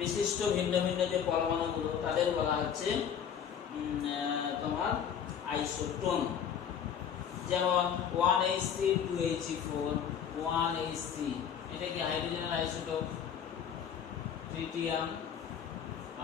বিশিষ্ট ভিন্ন ভিন্ন যে পরমাণুগুলো তাদের বলা হচ্ছে তোমার আইসোটোন। যেমন 1H3 2He4 1H3, এটা কি হাইড্রোজেনের আইসোটোপ। ট্রিটিয়াম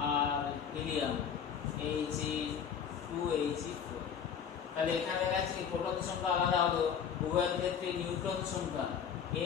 আর হিলিয়াম He2He4। তাহলে এখানে দেখা যাচ্ছে প্রোটন সংখ্যা আলাদা হলো, উভয়ের ক্ষেত্রে নিউটন সংখ্যা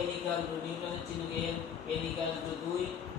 n ইকুয়াল টু, নিউটনের চিহ্ন n ইকুয়াল টু 2,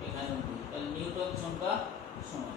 এখানে 2, তাহলে নিউটন সংখ্যা সমান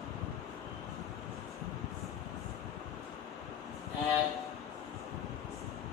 1।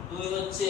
2 হচ্ছে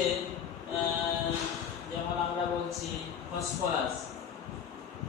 যেমন আমরা বলছি ফসফরাস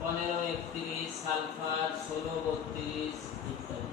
15 31, সালফার 16 32 ইত্যাদি।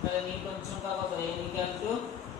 তাহলে নিউটন সংখ্যা কত, n ইকুয়াল টু,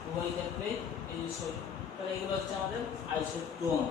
উভয় ক্ষেত্রে এই যে, তাহলে এগুলো হচ্ছে আমাদের আইসোটোন,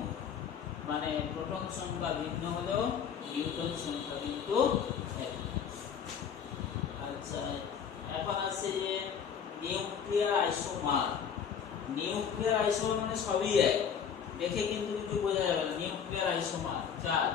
মানে প্রোটন সংখ্যা ভিন্ন হলেও নিউটন সংখ্যা কিন্তু এক। আচ্ছা, এখন আছে যে নিউক্লিয়ার আইসোমার। নিউক্লিয়ার আইসোমার মানে সবই এক, দেখে কিন্তু কিছু বোঝা যাবে না। Nuclear isomer 4।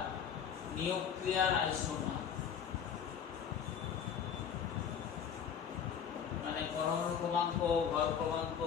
নিউক্লিয়ার আইসোমার মানে পরমাণু ক্রমাঙ্ক, ভর ক্রমাঙ্ক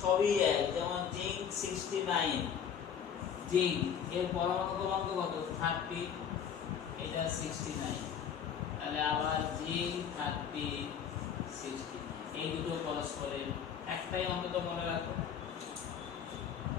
সবই এক। যেমন জিঙ্ক 69, জিঙ্ক এর পরমাণু ক্রমাঙ্ক কত 30, এটা 69, তাহলে আবার জিঙ্ক 30 69, এই দুটো পরস্পরের, একটাই অন্তত মনে রাখো,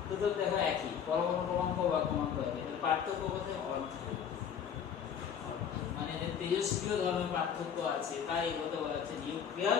দুটো দেখো একই, পরমাণু ক্রমাঙ্ক বা ক্রমাঙ্ক একই। এর পার্থক্য কোথায়, অর্থায়ন, মানে এদের তেজস্ক্রিয় ধর্মের পার্থক্য আছে, তাই এগুলোতে বলা হচ্ছে নিউক্লিয়ার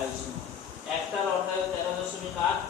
আইসোমার। একটার অর্থায়ন 13.8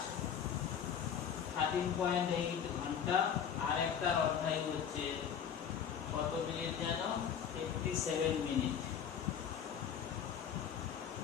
13.8 ঘন্টা, আর একটার অর্থায়ন হচ্ছে কত মিনিট জানো, 57 মিনিট,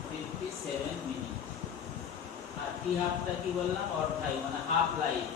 57 মিনিট। আর টি হাফটা কি বললাম, অর্থায়ন মানে হাফ লাইফ,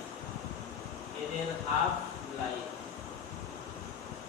এদের হাফ লাইফ।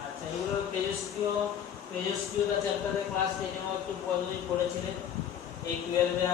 আচ্ছা, এগুলো তেজস্ক্রিয়তা চ্যাপ্টারে ক্লাস 10 এ একটু পড়েছিলেন, এই 12 এ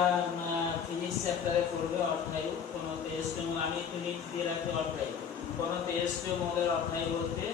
ফিজিক্স চ্যাপ্টারে পড়বে অর্থায়ন। কোন তেজস্ক্রিয় মৌল, আমি একটু লিখ দিয়ে রাখি অর্থায়ন, কোন তেজস্ক্রিয় মৌলের অর্থায়ন বলতে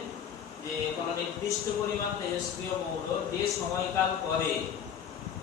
যে কোনো নির্দিষ্ট পরিমাণ তেজস্ক্রিয় মৌল যে সময়কাল পরে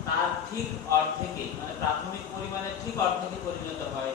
তার ঠিক অর্ধেকে মানে প্রাথমিক পরিমাণের ঠিক অর্ধেকে পরিণত হয়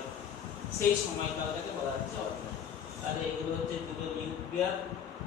সেই সময়কালটাকে বলা হচ্ছে অর্ধায়ু। তাহলে এগুলো হচ্ছে দুটো নিউক্লিয়ার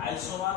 আইসোমার,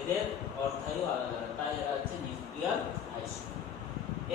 এদের অর্ধায়ু আলাদা, তাই এরা হচ্ছে নিউক্লিয়ার আইসোমার।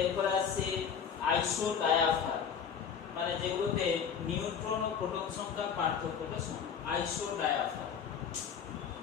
এরপরে আছে আইসোডায়াফার, মানে যেগুলোতে নিউট্রন ও প্রোটন সংখ্যার পার্থক্যটা সমান, আইসোডায়াফার।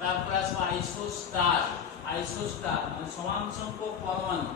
তারপর আসবে আইসোস্টার, আইসোস্টার মানে সমান সংখ্যক পরমাণু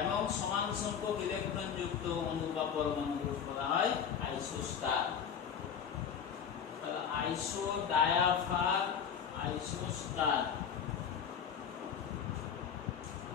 এবং সমান সংখ্যক ইলেকট্রন যুক্ত অণু বা পরমাণুকে বলা হয় আইসোস্টার। তাহলে আইসোডায়াফার, আইসোস্টার,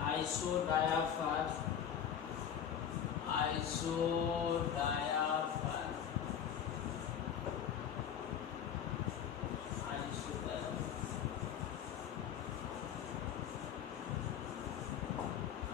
আইসোডায়াফার, আইসোডায়াফার,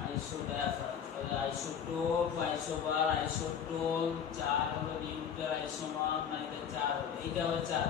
আইসোডায়াফার। তাহলে আইসোটোপ, আইসোবার, আইসোটোন, চার হলো নিউক্লিয়ার আইসোমার, না এটা চার হলো, এইটা হলো চার,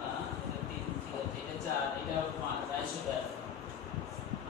হ্যাঁ এটা তিন, ঠিক আছে এটা চার, এটা হলো পাঁচ, আইসোডায়াফার।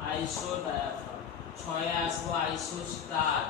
আইসোডায়াফার। ছয়ে আসবো আইসোস্টার,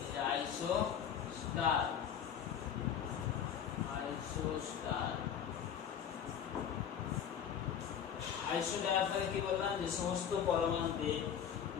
এই যে আইসোস্টার, আইসোস্টার। আইসোডায়াফারে কি বললাম, যে সমস্ত পরমাণুতে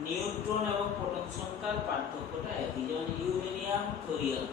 নিউট্রন এবং প্রোটন সংখ্যার পার্থক্যটা একই, যেমন uranium, thorium.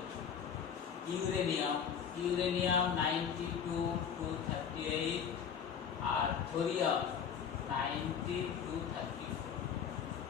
Uranium, uranium 92 to 38 আর থোরিয়াম 90 to 34।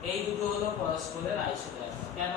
এই দুটো হলো পরস্পরের আইসোডায়াফার। কেন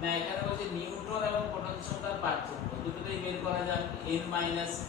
না, এখানে বলছে নিউট্রন এবং প্রোটন সংখ্যার পার্থক্য দুটোতেই বের করা যাক। n - p,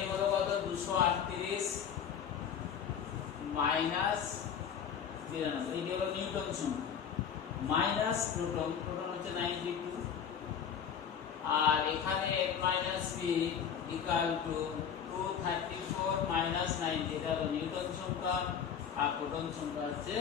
n হলো কত 238 মাইনাস 92, এই হলো নিউটন সংখ্যা, মাইনাস প্রোটন, প্রোটন হচ্ছে 92, আর এখানে n - p equal to 234 minus 90, এটা হলো নিউটন সংখ্যা আর প্রোটন সংখ্যা হচ্ছে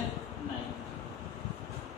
90।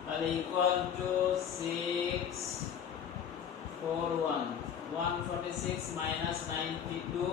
তাহলে ইকুয়াল টু 641, 146 মাইনাস 92,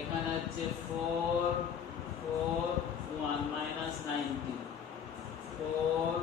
এখানে হচ্ছে 441 মাইনাস 90, 54,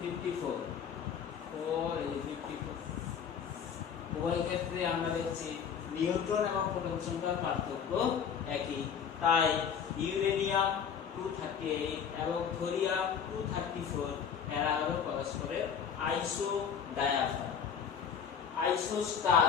54। উভয় ক্ষেত্রে আমরা দেখছি নিউট্রন এবং প্রোটন সংখ্যার পার্থক্য একই, তাই ইউরেনিয়াম 238 এবং থোরিয়াম 234 এরা হলো পরস্পরের আইসোডায়াফার। আইসোস্টার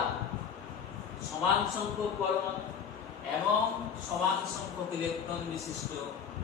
সমান সংখ্যক পরমাণু এবং সমান সংখ্যক ইলেকট্রন বিশিষ্ট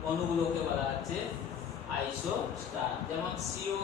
অণুগুলোকে বলা হচ্ছে আইসোস্টার, যেমন CO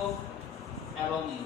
এবং N।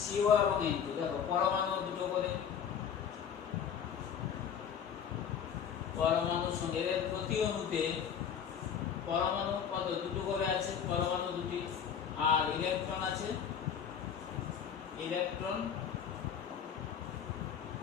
CO এবং N2 দেখো পরমাণু দুটো করে, পরমাণু সঙ্গে এর প্রতি অণুতে পরমাণু কত দুটো করে আছে, পরমাণু দুটি, আর ইলেকট্রন আছে, ইলেকট্রন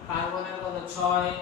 কার্বনের কত 6,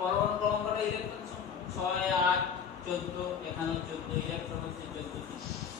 পরমাণু ক্রমাঙ্কটা ইলেকট্রন সংখ্যা 6, 8, 14, এখানে 14, ইলেকট্রন হচ্ছে 14টি।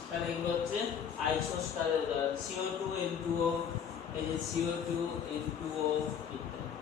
তাহলে এগুলো হচ্ছে আইসোস্টারের উদাহরণ, CO2 N2O, এই যে CO2 N2O ইত্যাদি।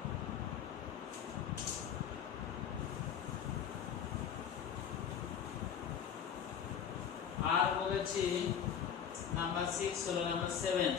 আর বলেছি নাম্বার 6 হলো নাম্বার 7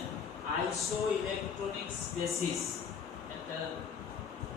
আইসোইলেকট্রনিক স্পেসিস, একটা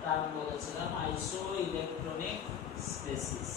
টার্ম বলেছিলাম আইসোইলেকট্রনিক স্পেসিস।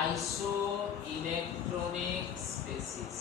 আইসোইলেকট্রনিক স্পেসিস,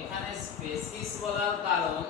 এখানে স্পেসিস বলার কারণ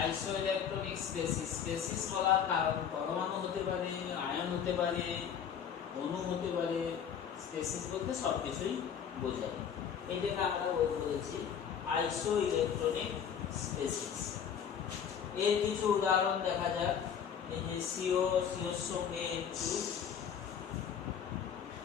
আইসোইলেকট্রনিক স্পেসিস, স্পেসিস বলার কারণ পরমাণু হতে পারে, আয়ন হতে পারে, অণু হতে পারে, স্পেসিস বলতে সবকিছুই বোঝায়। এটাকে আমরা বলেছি আইসোইলেকট্রনিক স্পেসিস। এর কিছু উদাহরণ দেখা যাক, এই যে CO, CO এর সঙ্গে N2,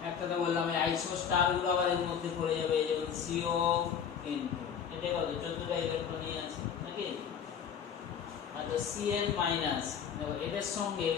একটাতে বললাম এই আইসোস্টার গুলো আবার এর মধ্যে পড়ে যাবে, যেমন CO N2, এটা কত 14টা ইলেকট্রনই আছে নাকি। আচ্ছা Cn মাইনাস, দেখো এদের সঙ্গে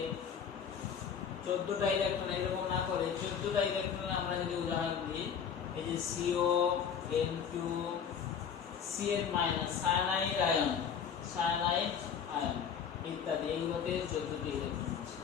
14টা ইলেকট্রন এরকম না করে 14টা ইলেকট্রন আমরা যদি উদাহরণ দিই, এই যে CO N2, Cn minus cyanide ion, cyanide ion, ইত্যাদি, এইগুলোতে 14টি ইলেকট্রন আছে,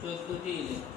14টি ইলেকট্রন।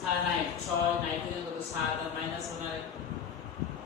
6 নাইট্রোজেন কত 7 আর মাইনাস 1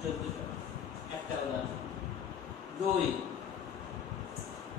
14টা, একটা উদাহরণ। 2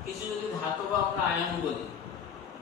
কিছু যদি ধাতব আমরা আয়ন বলি,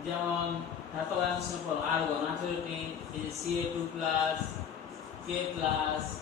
যেমন ধাতব আয়ন সম্পর্ক আর্গন 18টি, এই যে Ca2+, K+,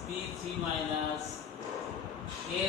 P3-,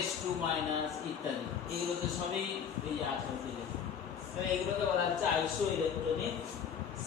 S2- ইত্যাদি, এগুলোতে সবই এই যে 18টি ইলেকট্রন। তাহলে এগুলোকে বলা হচ্ছে আইসো ইলেকট্রনিক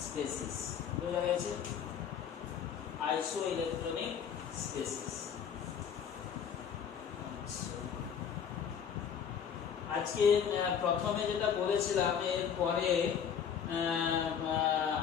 স্পেসিস। বোঝা গেছে? আইসো ইলেকট্রনিক স্পেসিস। আজকে প্রথমে যেটা বলেছিলাম এর পরে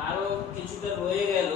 আরো কিছুটা রয়ে গেল,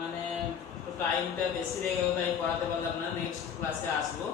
মানে টাইমটা বেশি লেগে গেল, তাই পড়াতে পারলাম না। নেক্সট ক্লাসে আসবো,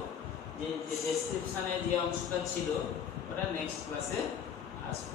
যে ডেসক্রিপশনে যে অংশটা ছিল ওটা নেক্সট ক্লাসে আসবো।